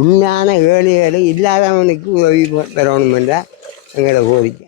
உண்மையான ஏழைகளை இல்லாதவனுக்கு உதவி பெறணும் என்றால் எங்களோட கோரிக்கை.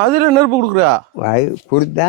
அதுல நெருப்பு கொடுக்குறா கொடுத்தா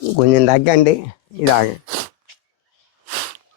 கொஞ்சம் தக்காண்டு இதாகும்.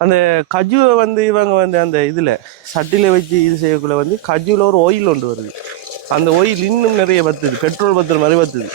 அந்த கஜுவை வந்து இவங்க வந்து அந்த இதுல சட்டில வச்சு இது செய்யக்குள்ள வந்து கஜுல ஒரு ஆயில் ஒன்று வருது. அந்த ஆயில் இன்னும் நிறைய பத்துது, பெட்ரோல் பத்துற மாதிரி பத்துது.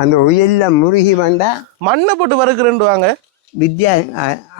அந்த ஒயில்ல முருகி வந்தா மண்ணை போட்டு வறுக்கிறேன்னு வாங்க வித்யா.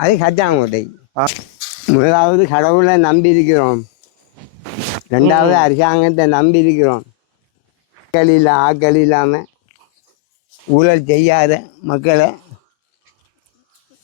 அது கச்சாங்கோட்டை. முதலாவது கடவுளை நம்பி இருக்கிறோம், 2வது அரசாங்கத்தை நம்பி இருக்கிறோம். ஆக்கள் இல்லாமல் ஊழல் செய்யாத மக்களை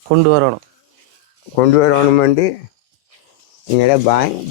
கொண்டு வரணுமெண்டு எங்களோட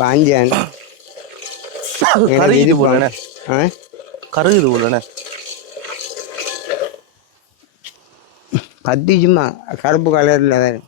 பாஞ்சான் கருகுது போலண்ணே. பத்தி சும்மா கருப்பு கலரில் வேறு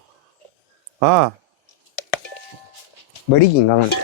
படிக்கும் கவனம்.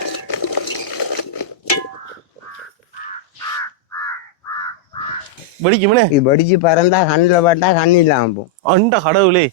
படிக்குமே இது படிச்சு பறந்தா கண்ணில் பட்டா கண் இல்லாமல் போகும். அண்ட கடவுளே,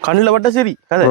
கண்ணில் பட்டா சரி கதை.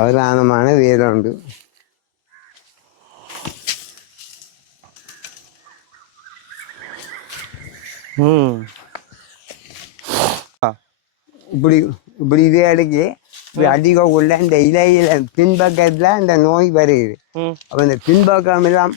அவதானமான வீரம் உண்டு. இப்படி இதே அடிக்கி அதிகம் உள்ள இந்த இலையில பின்பக்கத்துல இந்த நோய் வருது. அப்ப இந்த பின்பக்கம் எல்லாம்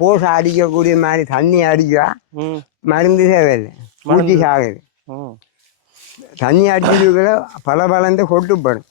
போச அடிக்கக்கூடிய மாதிரி தண்ணி அடிக்கா மருந்து தேவையில்லை, பூச்சி சாகுது. தண்ணி அடிக்கிறதுக்குள்ள பல கொட்டுப்படும்.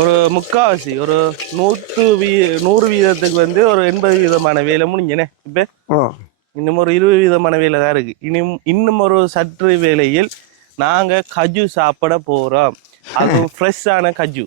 ஒரு முக்காவாசி ஒரு 100 வீதத்துக்கு வந்து ஒரு 80% வேலை முடிஞ்சனே. இப்ப இன்னும் ஒரு 20% வேலை தான் இருக்கு. இன்னும் ஒரு சற்று வேலையில் நாங்க கஜு சாப்பிட போறோம். அதுவும் ஃப்ரெஷ்ஷான கஜு.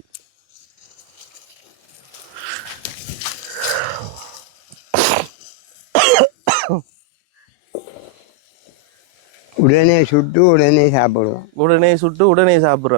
உடனே சுட்டு உடனே சாப்பிடுவோம்.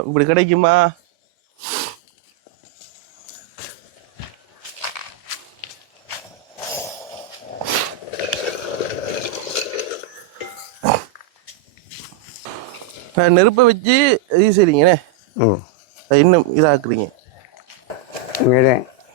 இப்படி கிடைக்குமா? நெருப்பை வச்சு இது சரிங்கண்ணே. ஓ இன்னும் இதாக்குறீங்க.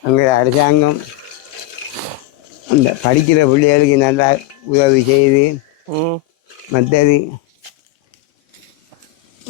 அங்கே அரசாங்கம் இந்த படிக்கிற பிள்ளைகளுக்கு நல்லா உதவி செய்து மற்றது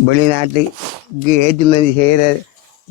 வெளிநாட்டுக்கு ஏற்றுமதி செய்கிற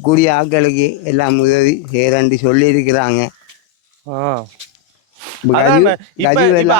கூடிய ஆட்களுக்கு எல்லாம் உதவி செய்கிறேன்னு சொல்லியிருக்கிறாங்க.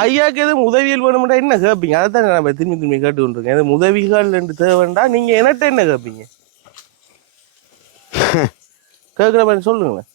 ஐயாக்கு எதுவும் உதவிகள் வேணும்டா என்ன கேட்பீங்க? அதை தான் நம்ம திரும்பி திரும்பி கேட்டு கொண்டிருக்கேன். எதுவும் உதவிகள் என்று தேவைண்டா நீங்க என்னட்ட என்ன கேட்பீங்க? கேட்குற மாதிரி சொல்லுங்களேன்.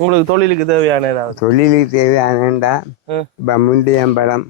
உங்களுக்கு தொழிலுக்கு தேவையான ஏதாவது? தொழிலுக்கு தேவையானண்டா இப்போ முண்டியம்பழம்,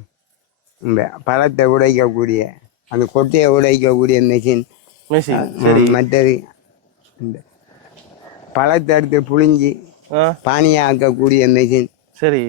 இந்த பழத்தை உடைக்கக்கூடிய அந்த கொட்டையை உடைக்கக்கூடிய மெஷின், மற்றது இந்த பழத்தை எடுத்து புழிஞ்சி பானியை ஆக்கக்கூடிய மெஷின். சரி.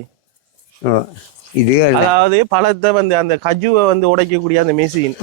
இது அதாவது பழத்தை வந்து அந்த கஜுவை வந்து உடைக்கக்கூடிய அந்த மெஷின்,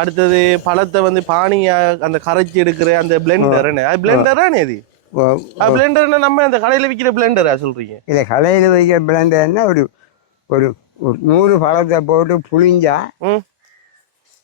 அடுத்தது பழத்தை வந்து பானியா அந்த கரைச்சி எடுக்கிற அந்த பிளெண்டர். பிளெண்டரானே அது? பிளெண்டர் நம்ம அந்த கடையில் விற்கிற பிளெண்டரா சொல்றீங்க? இல்லை, கடையில் விற்கிற பிளெண்டர்னா ஒரு ஒரு 100 பழத்தை போட்டு புழிஞ்சா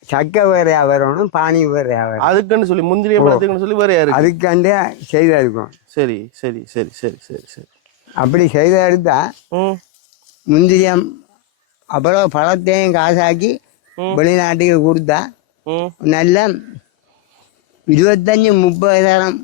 சக்கை வேறையா வரணும், பானி வேறையா வரும். அதுக்குன்னு சொல்லி முந்திரிய பழத்துக்குன்னு சொல்லி வேறையா இருக்கு. அதுக்காண்டே செய்தா இருக்கும். சரி சரி சரி சரி சரி சரி. அப்படி செய்த எடுத்தா முந்திரியம் அப்புறம் பழத்தையும் காசாக்கி வெளிநாட்டுக்கு கொடுத்தா நல்ல 25-30,000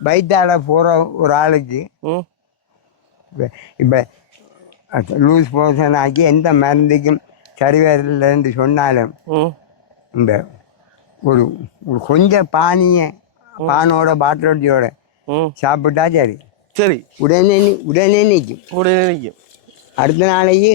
பைத்தால போகிற ஒரு ஆளுக்கு இப்போ லூஸ் போஷன் ஆக்கி எந்த மருந்துக்கும் சரி வரலன்னு சொன்னாலும் இந்த ஒரு கொஞ்சம் பானோட பாட்டிலோட சாப்பிட்டா சரி சரி உடனே நிற்கும். அடுத்த நாளைக்கு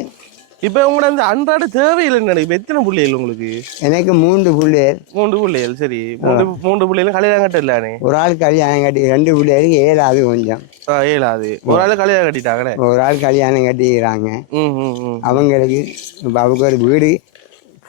இப்போ உங்களோட அந்த அன்றாட தேவையில் நினைக்கும். எத்தனை பிள்ளைகள் உங்களுக்கு? எனக்கு 3 பிள்ளைகள். 3 பிள்ளைகள். சரி. 3 பிள்ளைகள் கல்யாணம் கட்டலானே? ஒரு ஆள் கல்யாணம் கட்டி, 2 பிள்ளைகளுக்கு 7ஆவது கொஞ்சம் 7ஆவது. ஒரு ஆள் கல்யாணம் கட்டிட்டாங்களே? ஒரு ஆள் கல்யாணம் கட்டிக்கிறாங்க. அவங்களுக்கு இப்போ அவங்க ஒரு வீடு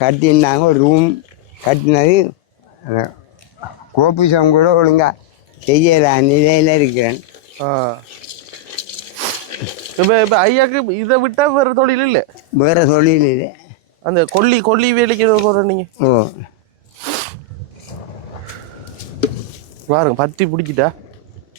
கட்டியிருந்தாங்க, ஒரு ரூம் கட்டினது கோபிசம் கூட ஒழுங்கா செய்யல நிலையில் இருக்கிறேன். இப்போ ஐயாக்கு இதை விட்டா வேற தொழில் இல்லை? வேற தொழில் இல்லை. அந்த கொல்லி வேலைக்கு போகிற நீங்க? ஓ பாருங்க, பத்தி பிடிக்கிட்டா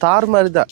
தார் மாதிரி தான்.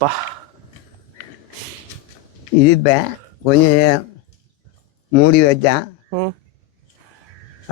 பா இது இப்போ கொஞ்சம் மூடி வச்சா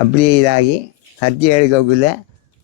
அப்படியே இதாகி கத்தி எடுக்கக்குள்ள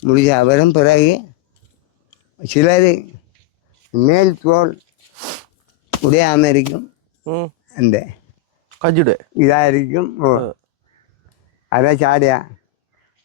முடிஞ்ச வரும். பிறகு சிலது மேல் தோல் உடையாமல் இருக்கும், அந்த கஜுடு இதாக இருக்கும். ஓ அதை சாடியா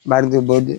மருந்து போட்டு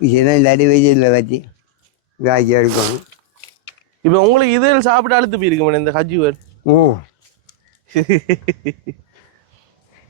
இல்லாட்டி வெயிலில் வச்சு இதாக்கி எடுக்கணும். இப்போ உங்களுக்கு இதில் சாப்பிட்டு அழுத்து போயிருக்கோம் இந்த கஜுவர். ஓ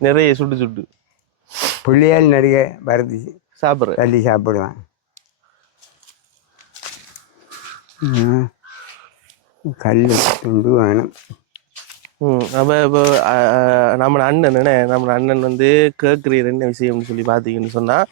நிறைய சுட்டு பிள்ளையால் நிறைய மருந்து சாப்பிட்றேன், தள்ளி சாப்பிடுவேன். கல் துண்டு வேணும். அப்போ இப்போ நம்ம அண்ணன் வந்து கேட்குறீர் என்ன விஷயம்னு சொல்லி பார்த்தீங்கன்னு சொன்னால்,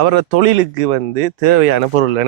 அவரோட தொழிலுக்கு வந்து தேவையான பொருள்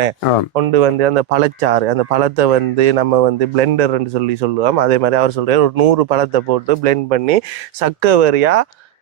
கொண்டு வந்து அந்த பழச்சாறு, அந்த பழத்தை வந்து நம்ம வந்து பிளெண்டர்ன்னு சொல்லுவோம். அதே மாதிரி அவர் சொல்றாரு ஒரு 100 பழத்தை போட்டு பிளெண்ட் பண்ணி சக்கை வேறையா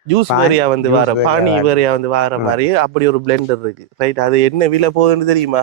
ஜூஸ் வேறையா வந்து வர பானி வேறையா வந்து வர மாதிரி அப்படி ஒரு பிளெண்டர் இருக்கு. ரைட். அது என்ன விலை போகுதுன்னு தெரியுமா?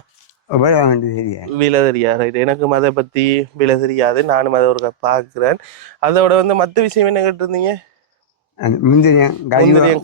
விலை தெரியா? ரைட். எனக்கும் அதை பத்தி விலை தெரியாது, நானும் அதை ஒரு பார்க்கிறேன். அதோட வந்து மற்ற விஷயம் என்ன கேட்டிருந்தீங்க? முந்திரியம்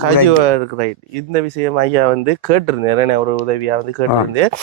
கஜுவா இருக்கு. ரைட். இந்த விஷயம் ஐயா வந்து கேட்டிருந்தேன், ஒரு உதவியா வந்து கேட்டிருந்தேன்.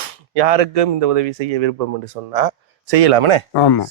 யாருக்கும் இந்த உதவி செய்ய விருப்பம் என்று சொன்னா செய்யலாமனே,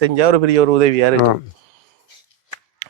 செஞ்சா ஒரு பெரிய ஒரு உதவியா இருக்கு.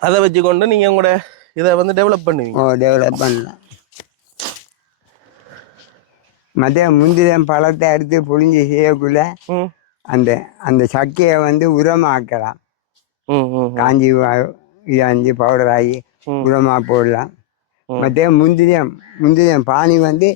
அதை வச்சுக்கொண்டு நீங்க உங்களோட இதை வந்து டெவலப் பண்ணுவீங்க. டெவலப் பண்ணலாம். மற்ற முந்திரியம் பழத்தை எடுத்து புழிஞ்சு செய்யக்குள்ள அந்த அந்த சக்கையை வந்து உரமாக்கலாம். காஞ்சி இதாஞ்சி பவுடர் ஆகி உரமா போடலாம். மற்ற முந்திரியம் பானி வந்து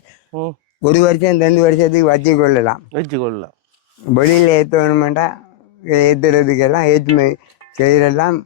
1 வருஷம் 2 வருஷத்துக்கு வச்சுக்கொள்ளலாம். வெளியில் ஏற்றணுமெண்டா ஏற்றுறதுக்கெல்லாம் ஏற்றுமை செய்யறெல்லாம்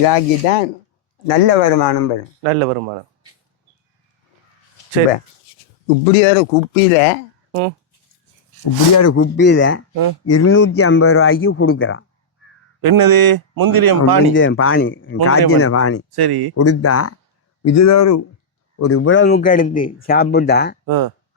இதாக்கித்தான் நல்ல வருமானம் வரும். நல்ல வருமானம். சரி. இப்படி ஒரு குப்பியில 250 ரூபாய்க்கு கொடுக்குறான். என்னது? முந்திரியம் பானி காய்ச்சின பானி. சரி. கொடுத்தா இதில் ஒரு இவ்வளவுக்கு எடுத்து சாப்பிட்டா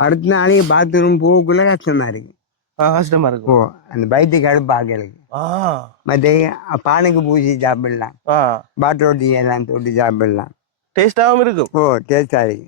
அடுத்த நாளைக்கு பாத்ரூம் போகக்குள்ள கஷ்டமா இருக்கு. கஷ்டமா இருக்கும். அந்த வயிற்றுக்கு அடுப்பாக்களுக்கு மற்ற பானுக்கு பூசி சாப்பிடலாம், பாட்டோட்டி எல்லாம் தொட்டு சாப்பிடலாம். டேஸ்டாகவும் இருக்கும். டேஸ்டா இருக்கு.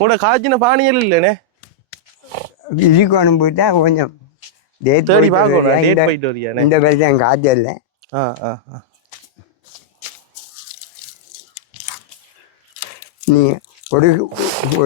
கூட காய்ச்சின பானியல் இல்லைண்ணே இதுக்கு அனுப்பிட்டா கொஞ்சம் இந்த வருஷம் காய்ச்சல். நீ ஒரு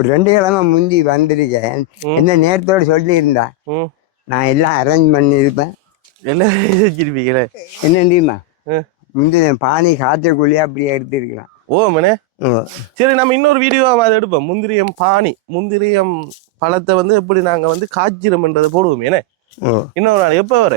2 கிழமை முந்தி வந்திருக்க, என்ன நேரத்தோட சொல்லி இருந்தா நான் எல்லாம் அரேஞ்ச் பண்ணிருப்பேன். எல்லாம் செஞ்சிருப்பீங்களே. என்ன தெரியுமா, முந்தின பானி காய்ச்சக்குள்ளேயே அப்படியே எடுத்துருக்கலாம். மனே சரி, நம்ம இன்னொரு வீடியோவா அதை எடுப்போம். முந்திரியம் பானி, முந்திரியம் பழத்தை வந்து எப்படி நாங்க வந்து காய்ச்சிரம்ன்றதை போடுவோம். ஏனே இன்னொரு நாள் எப்ப வர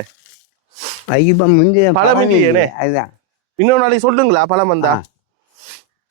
முந்தின பழம் இல்லையே, அதுதான் இன்னொரு நாளைக்கு சொல்லுங்களா பழம் வந்தா.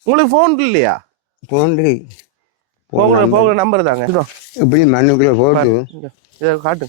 உங்களுக்கு போன் இல்லையா? போகிற நம்பர் தாங்க. இப்படி மண்ணுக்குள்ள போட்டு இதை காட்டு.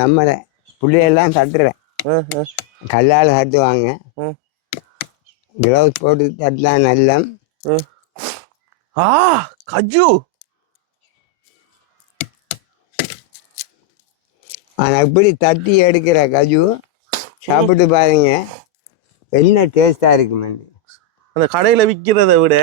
நம்ம பிள்ளையெல்லாம் தட்டுறேன், கல்லால் தட்டுவாங்க, கிளவுஸ் போட்டு தட்டா நல்ல. கஜு ஆனா இப்படி தட்டி எடுக்கிற கஜு சாப்பிட்டு பாருங்க, என்ன டேஸ்டா இருக்குமே. அந்த கடையில விற்கிறத விட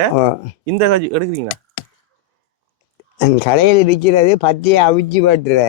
இந்த கஜு எடுக்கிறீங்களா? அந்த கடையில விற்கிறது பச்சையை அவிச்சு பட்டுற,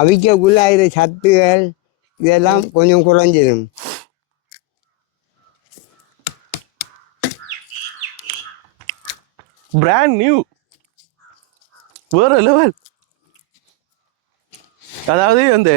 அவிக்கக்குள்ள ஆகிற சத்துகள் இதெல்லாம் கொஞ்சம் குறைஞ்சிடும். பிராண்ட் நியூ, வேற லெவல். அதாவது அந்த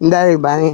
இந்த பாருங்க,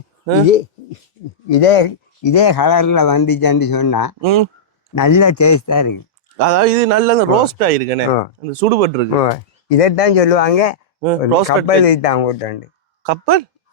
இதே கலர்ல வந்துச்சான்னு சொன்னா நல்ல டேஸ்டா இருக்கு. அதாவது இது நல்ல ரோஸ்ட் ஆயிருக்குண்ணே, இந்த சுடுபட்டு இருக்கு. இதைத்தான் சொல்லுவாங்க கப்பல் வீத்தாங்க ஓட்டாண்டு.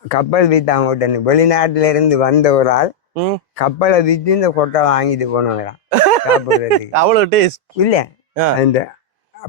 கப்பல் வீத்தாங்க ஓட்டாண்டு. வெளிநாட்டுல இருந்து வந்த ஒரு ஆள் கப்பலை வித்து இந்த கொட்டை வாங்கிட்டு போனவங்களாம் சாப்பிடுறதுக்கு. அவ்வளவு டேஸ்ட் இல்ல, இந்த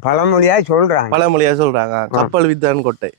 பழமொழியா சொல்றாங்க கப்பல் வித்தான்னு கொட்டை.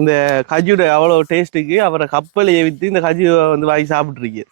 இந்த கஜுட அவ்வளவு டேஸ்ட்டுக்கு அவரை கப்பலையை வித்து இந்த கஜுவை வந்து வாங்கி சாப்பிட்டு இருக்கு.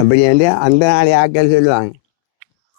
அப்படி வந்து அந்த நாளை ஆக்கள் சொல்லுவாங்க,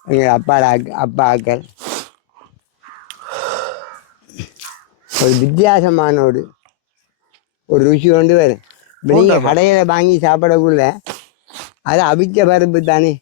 எங்க அப்பா ஆக்கள். ஒரு வித்தியாசமான ஒரு ருசி கொண்டு வரும். நீங்க கடையில வாங்கி சாப்பிடக்குள்ள அது அவிச்ச பருப்பு தானே,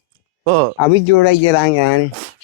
அவிச்சு உடைக்கிறாங்க.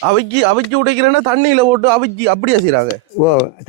அவிச்சு உடைக்கிறேன்னா தண்ணியில போட்டு அவிச்சு அப்படியே செய்யறாங்க.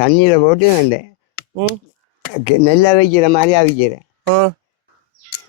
தண்ணியில போட்டு வேண்டேன் நெல்லை வைக்கிற மாதிரி அவிக்கிறேன்.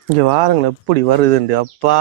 இங்க வாருங்களேன் எப்படி வருதுண்டு. அப்பா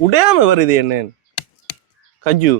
உடையாம வருது என்ன கஜு,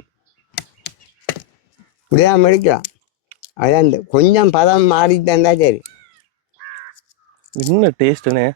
உடையாம எடுக்கலாம். அதான் கொஞ்சம் பதம் மாறிட்டாண்டா சரி. என்ன டேஸ்ட்னே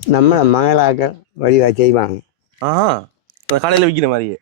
நம்மள மகளாக்க வடிவா செய்வாங்க. கடையில விற்கிற மாதிரியே.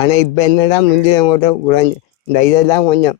ஆனா இப்ப என்னடா முந்தின மூட்டை குறைஞ்சி இந்த இதெல்லாம் கொஞ்சம்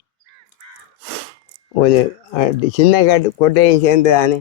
சின்ன கொட்டையும் சேர்ந்து தானே,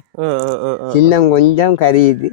சின்னம் கொஞ்சம் கரியுது.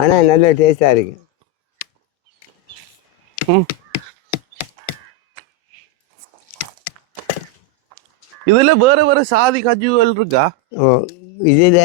ஆனா நல்ல டேஸ்டா இருக்கு. இதுல வேற சாதி கஜுகள் இருக்கா? இதுல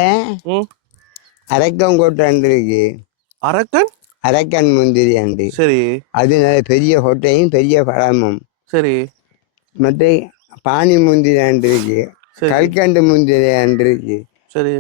அரக்கன் கொட்டை இருக்கு. அரக்கன் முந்திரி அண்டு. சரி, அது நல்ல பெரிய கொட்டையும் பெரிய பழமும். சரி, மற்ற பானி முந்திரி அண்டு இருக்கு, கல்கண்டு முந்திரி அண்டு இருக்கு. சரி,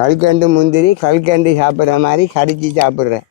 கல்கண்டு முந்திரி கல்கண்டு சாப்பிட்ற மாதிரி கடிச்சு சாப்பிட்றேன்,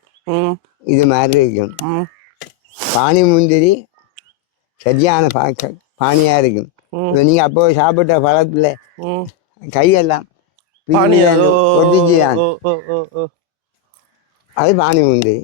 இது மாதிரி இருக்கும். பானி முந்திரி சரியான பானியா இருக்கும். நீங்க அப்போ சாப்பிட்ட பழத்துல கையெல்லாம் ஒட்டிச்சுதான், அது பானி முந்திரி.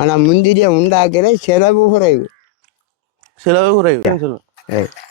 ஆனா முந்திரியை உண்டாக்குற செலவு குறைவு.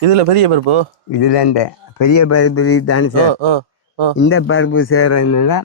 இதுல பெரிய பருப்பு, இதுல இந்த பெரிய பருப்பு தானே சார். இந்த பருப்பு சேர்றதுனால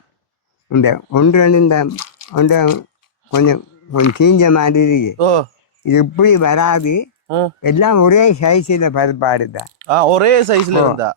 இந்த ஒன்று இந்த ஒன்று கொஞ்சம் தீஞ்ச மாதிரி இருக்கு. இது இப்படி வராது, எல்லாம் ஒரே சைஸ்ல பருப்பாடு தான். ஒரே சைஸ்ல இருந்தா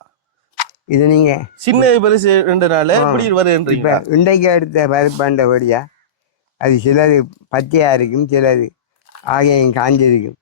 இது நீங்க சின்ன பெருசு 2 நாள் இப்படி வருதுன்றீங்க. இன்றைக்கு எடுத்த பருப்பாண்டபடியா அது சிலது பச்சையா இருக்கும், சிலது ஆகையும் காஞ்சிருக்கும்.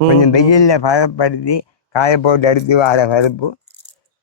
கொஞ்சம் வெயிலில் பதப்படுத்தி காய போட்டு எடுத்து வர பருப்பு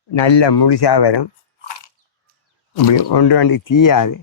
நல்ல முழுசாக வரும். இப்படி ஒன்று வண்டி தீயாது.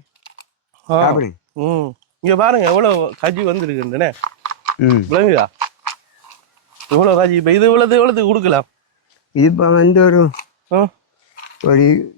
சாப்பிடு. இங்கே பாருங்க எவ்வளோ கஜி வந்துருக்குன்றே. விளங்குதா எவ்வளோ காஜி? இப்போ இது எவ்வளோத்துக்கு கொடுக்கலாம்? இது இப்போ வந்து ஒரு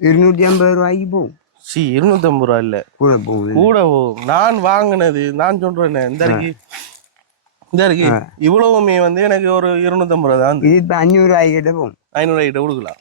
250 ரூபாய்க்கு போகும். 250 ரூபா இல்லை, கூட போகும். நான் வாங்கினது நான் சொல்றேன் இந்த இருக்கு இவ்வளவுமே வந்து எனக்கு ஒரு 250 ரூபா தான். இது இப்போ 500 ரூபாய்க்கு கிட்ட போகும். 500 ரூபாய் கிட்ட கொடுக்கலாம்.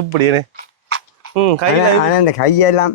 எப்படி கையில இந்த கையெல்லாம்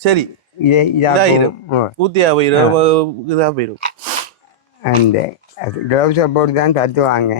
சரி இதாயிரும், ஊத்தியா போயிடும், இதா போயிடும். அந்த கிளவுஸை போட்டு தான் தட்டுவாங்க.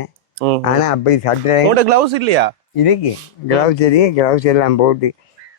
ஆனால் அப்படி தட்டுற கிளவுஸ் இல்லையா? இருக்கு கிளவுஸ் இருக்கு. கிளவுஸ் எல்லாம் போட்டு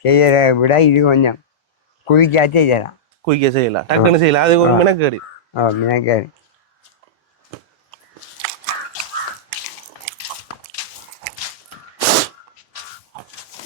செய்யற விட இது கொஞ்சம் குயிக்காச்சே செய்யலாம். குயிக்க செய்யலாம், டக்குன்னு செய்யலாம். அது ஒரு மினக்கேடு. மினக்கேடு.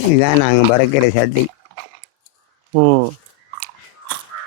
இதுதான் நாங்கள் பறக்கிற சட்டி.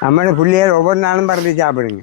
நம்மளோட பிள்ளையார் ஒவ்வொரு நாளும் பறந்து சாப்பிடுங்க.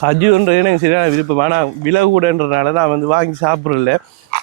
கஜ்ஜுன்ற எனக்கு சரியான விருப்பம். ஆனால் விலை கூடன்றனால நான் வந்து வாங்கி சாப்பிட்றல.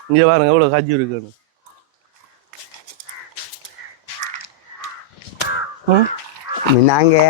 இங்கே பாருங்க எவ்வளோ கஜ்ஜு இருக்குன்னு. நாங்கள்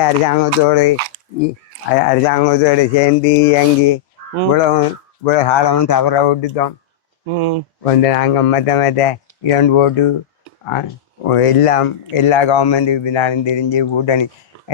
அரசாங்கத்தோடு சேர்ந்து இயங்கி இவ்வளோ காலமும் தவற விட்டுட்டோம். வந்து நாங்கள் மற்ற இரண்டு போட்டு எல்லா கவர்மெண்ட்டுக்கு பின்னாலும் தெரிஞ்சு கூட்டணி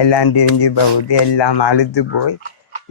எல்லாம் தெரிஞ்சு இப்போ விட்டு எல்லாம் அழுத்து போய்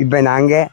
இப்போ நாங்கள்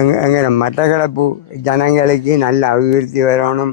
எங்களோட மட்டக்களப்பு ஜனங்களுக்கு நல்ல அபிவிருத்தி வரணும்,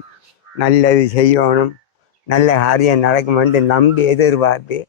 நல்லது செய்யணும், நல்ல காரியம் நடக்குமென்று நம்பி எதிர்பார்த்து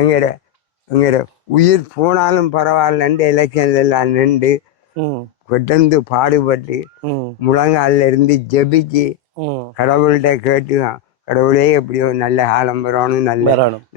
எங்களோட உயிர் போனாலும் பரவாயில்லன்ட்டு எலெக்ஷன்ல எல்லாம் நின்று தொடர்ந்து பாடுபட்டு முழங்காலில் இருந்து ஜெபிச்சு கடவுள்கிட்ட கேட்டு கடவுளே எப்படியோ நல்ல காலம் வரணும்,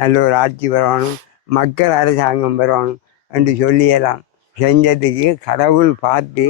நல்ல ஒரு ஆட்சி வரணும், மக்கள் அரசாங்கம் வரணும் என்று சொல்லியெல்லாம் செஞ்சதுக்கு கடவுள் பார்த்து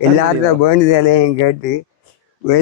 எல்லாரோட வேண்டுதலையும் கேட்டு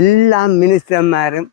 எல்லா மினிஸ்டர்மாரும்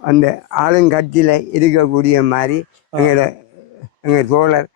அந்த ஆளுங்கட்சியில் இருக்கக்கூடிய மாதிரி எங்கள் தோழர்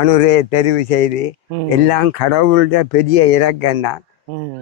அனுரையை தெரிவு செய்து எல்லாம் கடவுள்கிட்ட பெரிய இறக்கம்தான்.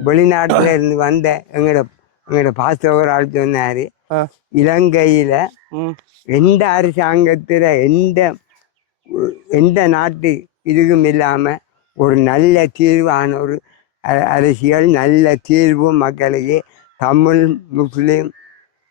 வெளிநாட்டில் இருந்து வந்த எங்களோட பாஸ்டர் ஆள் சொன்னார், இலங்கையில் எந்த அரசாங்கத்தில் எந்த நாட்டு இதுக்கும் இல்லாமல் ஒரு நல்ல தீர்வான ஒரு அரசியல், நல்ல தீர்வு மக்களுக்கு தமிழ், முஸ்லீம்,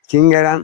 சிங்களம்,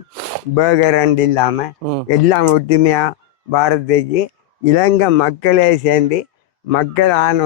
பேகரண்ட் இல்லாமல் எல்லாம் ஒற்றுமையாக பாரதத்துக்கு இலங்கை மக்களே சேர்ந்து மக்களான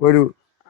ஒரு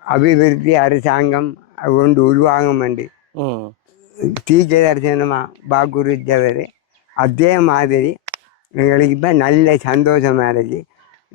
அபிவிருத்தி அரசாங்கம் கொண்டு உருவாகும் என்று தீர்க்க தரிசனமாக வாக்குறுத்தவர். அதே மாதிரி எங்களுக்கு இப்போ நல்ல சந்தோஷமாக இருக்கு.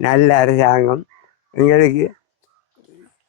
நல்ல அரசாங்கம் எங்களுக்கு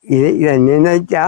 இதை நினைச்சா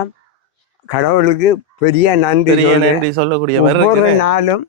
கடவுளுக்கு பெரிய நன்றி சொல்லக்கூடிய ஒவ்வொரு நாளும்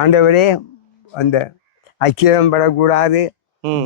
ஆண்டவரே அந்த அச்சயம் படக்கூடாது,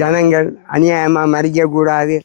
ஜனங்கள் அநியாயமாக மறிக்கக்கூடாது,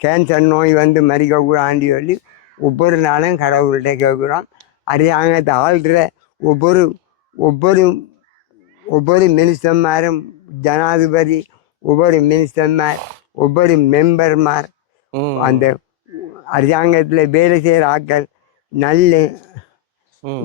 கேன்சர் நோய் வந்து மறிக்கக்கூடாதுன்னு சொல்லி ஒவ்வொரு நாளும் கடவுள்கிட்ட கேட்குறோம். அரசாங்கத்தை ஆள்ற ஒவ்வொரு மினிஸ்டர்மாரும், ஜனாதிபதி, ஒவ்வொரு மினிஸ்டர்மார், ஒவ்வொரு மெம்பர்மார், அந்த அரசாங்கத்தில் வேலை செய்கிற ஆட்கள்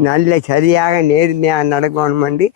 நல்ல சரியாக நேர்மையாக நடக்கணும்னு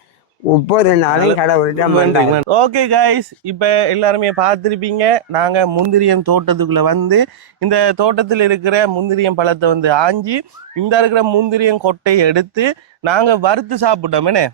ஒவ்வொரு நாளும் கடவுள்கிட்ட. ஓகே கைஸ், இப்போ எல்லாருமே பார்த்துருப்பீங்க. நாங்கள் முந்திரியம் தோட்டத்துக்குள்ளே வந்து இந்த தோட்டத்தில் இருக்கிற முந்திரியம் பழத்தை வந்து ஆஞ்சி இந்த இருக்கிற முந்திரியம் கொட்டையை எடுத்து நாங்கள் வறுத்து சாப்பிட்டோம். என்ன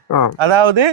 அதாவது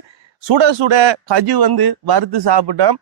சுட சுட கஜு வந்து வறுத்து சாப்பிட்டோம்.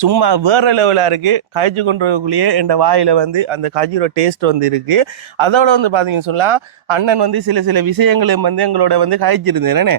சும்மா வேற லெவலாக இருக்குது. கஜு கொண்டுக்குள்ளேயே என் வாயில் வந்து அந்த கஜுரோட டேஸ்ட் வந்து இருக்குது. அதோட வந்து பார்த்தீங்கன்னு சொன்னால் அண்ணன் வந்து சில விஷயங்களையும் வந்து எங்களோட வந்து கழிச்சிருந்தேன்.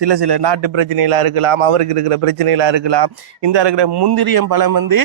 சில நாட்டு பிரச்சனைகளாக இருக்கலாம், அவருக்கு இருக்கிற பிரச்சனைகளாக இருக்கலாம். இந்த இருக்கிற முந்திரியம் பழம் வந்து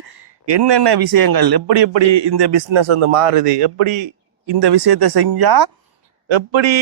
என்னென்ன விஷயங்கள், எப்படி இந்த பிஸ்னஸ் வந்து மாறுது, எப்படி இந்த விஷயத்தை செஞ்சால் எப்படி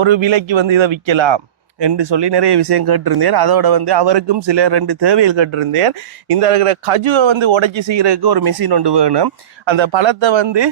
ஒரு விலைக்கு வந்து இதை விற்கலாம் என்று சொல்லி நிறைய விஷயம் கேட்டிருந்தேன். அதோட வந்து அவருக்கும் சில 2 தேவைகள் கேட்டிருந்தேன். இந்த இருக்கிற கஜுவை வந்து உடைச்சி செய்கிறதுக்கு ஒரு மெஷின் ஒன்று வேணும், அந்த பழத்தை வந்து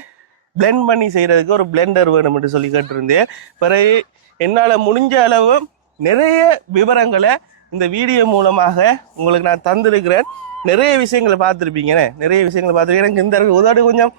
பிளெண்ட் பண்ணி செய்கிறதுக்கு ஒரு பிளெண்டர் வேணும் என்று சொல்லி கேட்டிருந்தேன். பிறகு என்னால் முடிஞ்ச அளவு நிறைய விவரங்களை இந்த வீடியோ மூலமாக உங்களுக்கு நான் தந்திருக்கிறேன். நிறைய விஷயங்களை பார்த்துருப்பீங்கண்ணே, நிறைய விஷயங்களை பார்த்துருக்கீங்க. எனக்கு இந்த உதடு கொஞ்சம்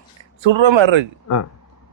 சுடுற மாதிரி இருக்கு.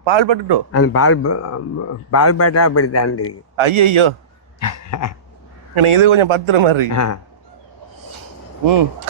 பால் பட்டுட்டோ? அந்த பால் பட்டா அப்படித்தான் இருக்கு. ஐயோ, எனக்கு இது கொஞ்சம் பத்துற மாதிரி இருக்கு.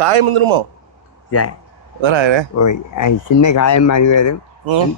காயம் வந்துருமோ? வராது. சின்ன காயம் மாதிரி வரும்.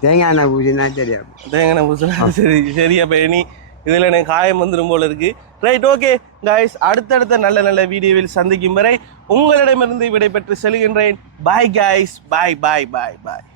தேங்காய் எண்ணெய் பூசினா தெரியாது. தேங்காய் எண்ணெய் பூசினா சரி சரி. அப்போ இனி இதில் எனக்கு காயம் வந்துடும் போல இருக்கு. ரைட், ஓகே கைஸ், அடுத்தடுத்த நல்ல நல்ல வீடியோவில் சந்திக்கும் வரை உங்களிடமிருந்து விடைபெற்று செல்கின்றேன். பாய் கைஸ், பாய் பாய் பாய் பாய்.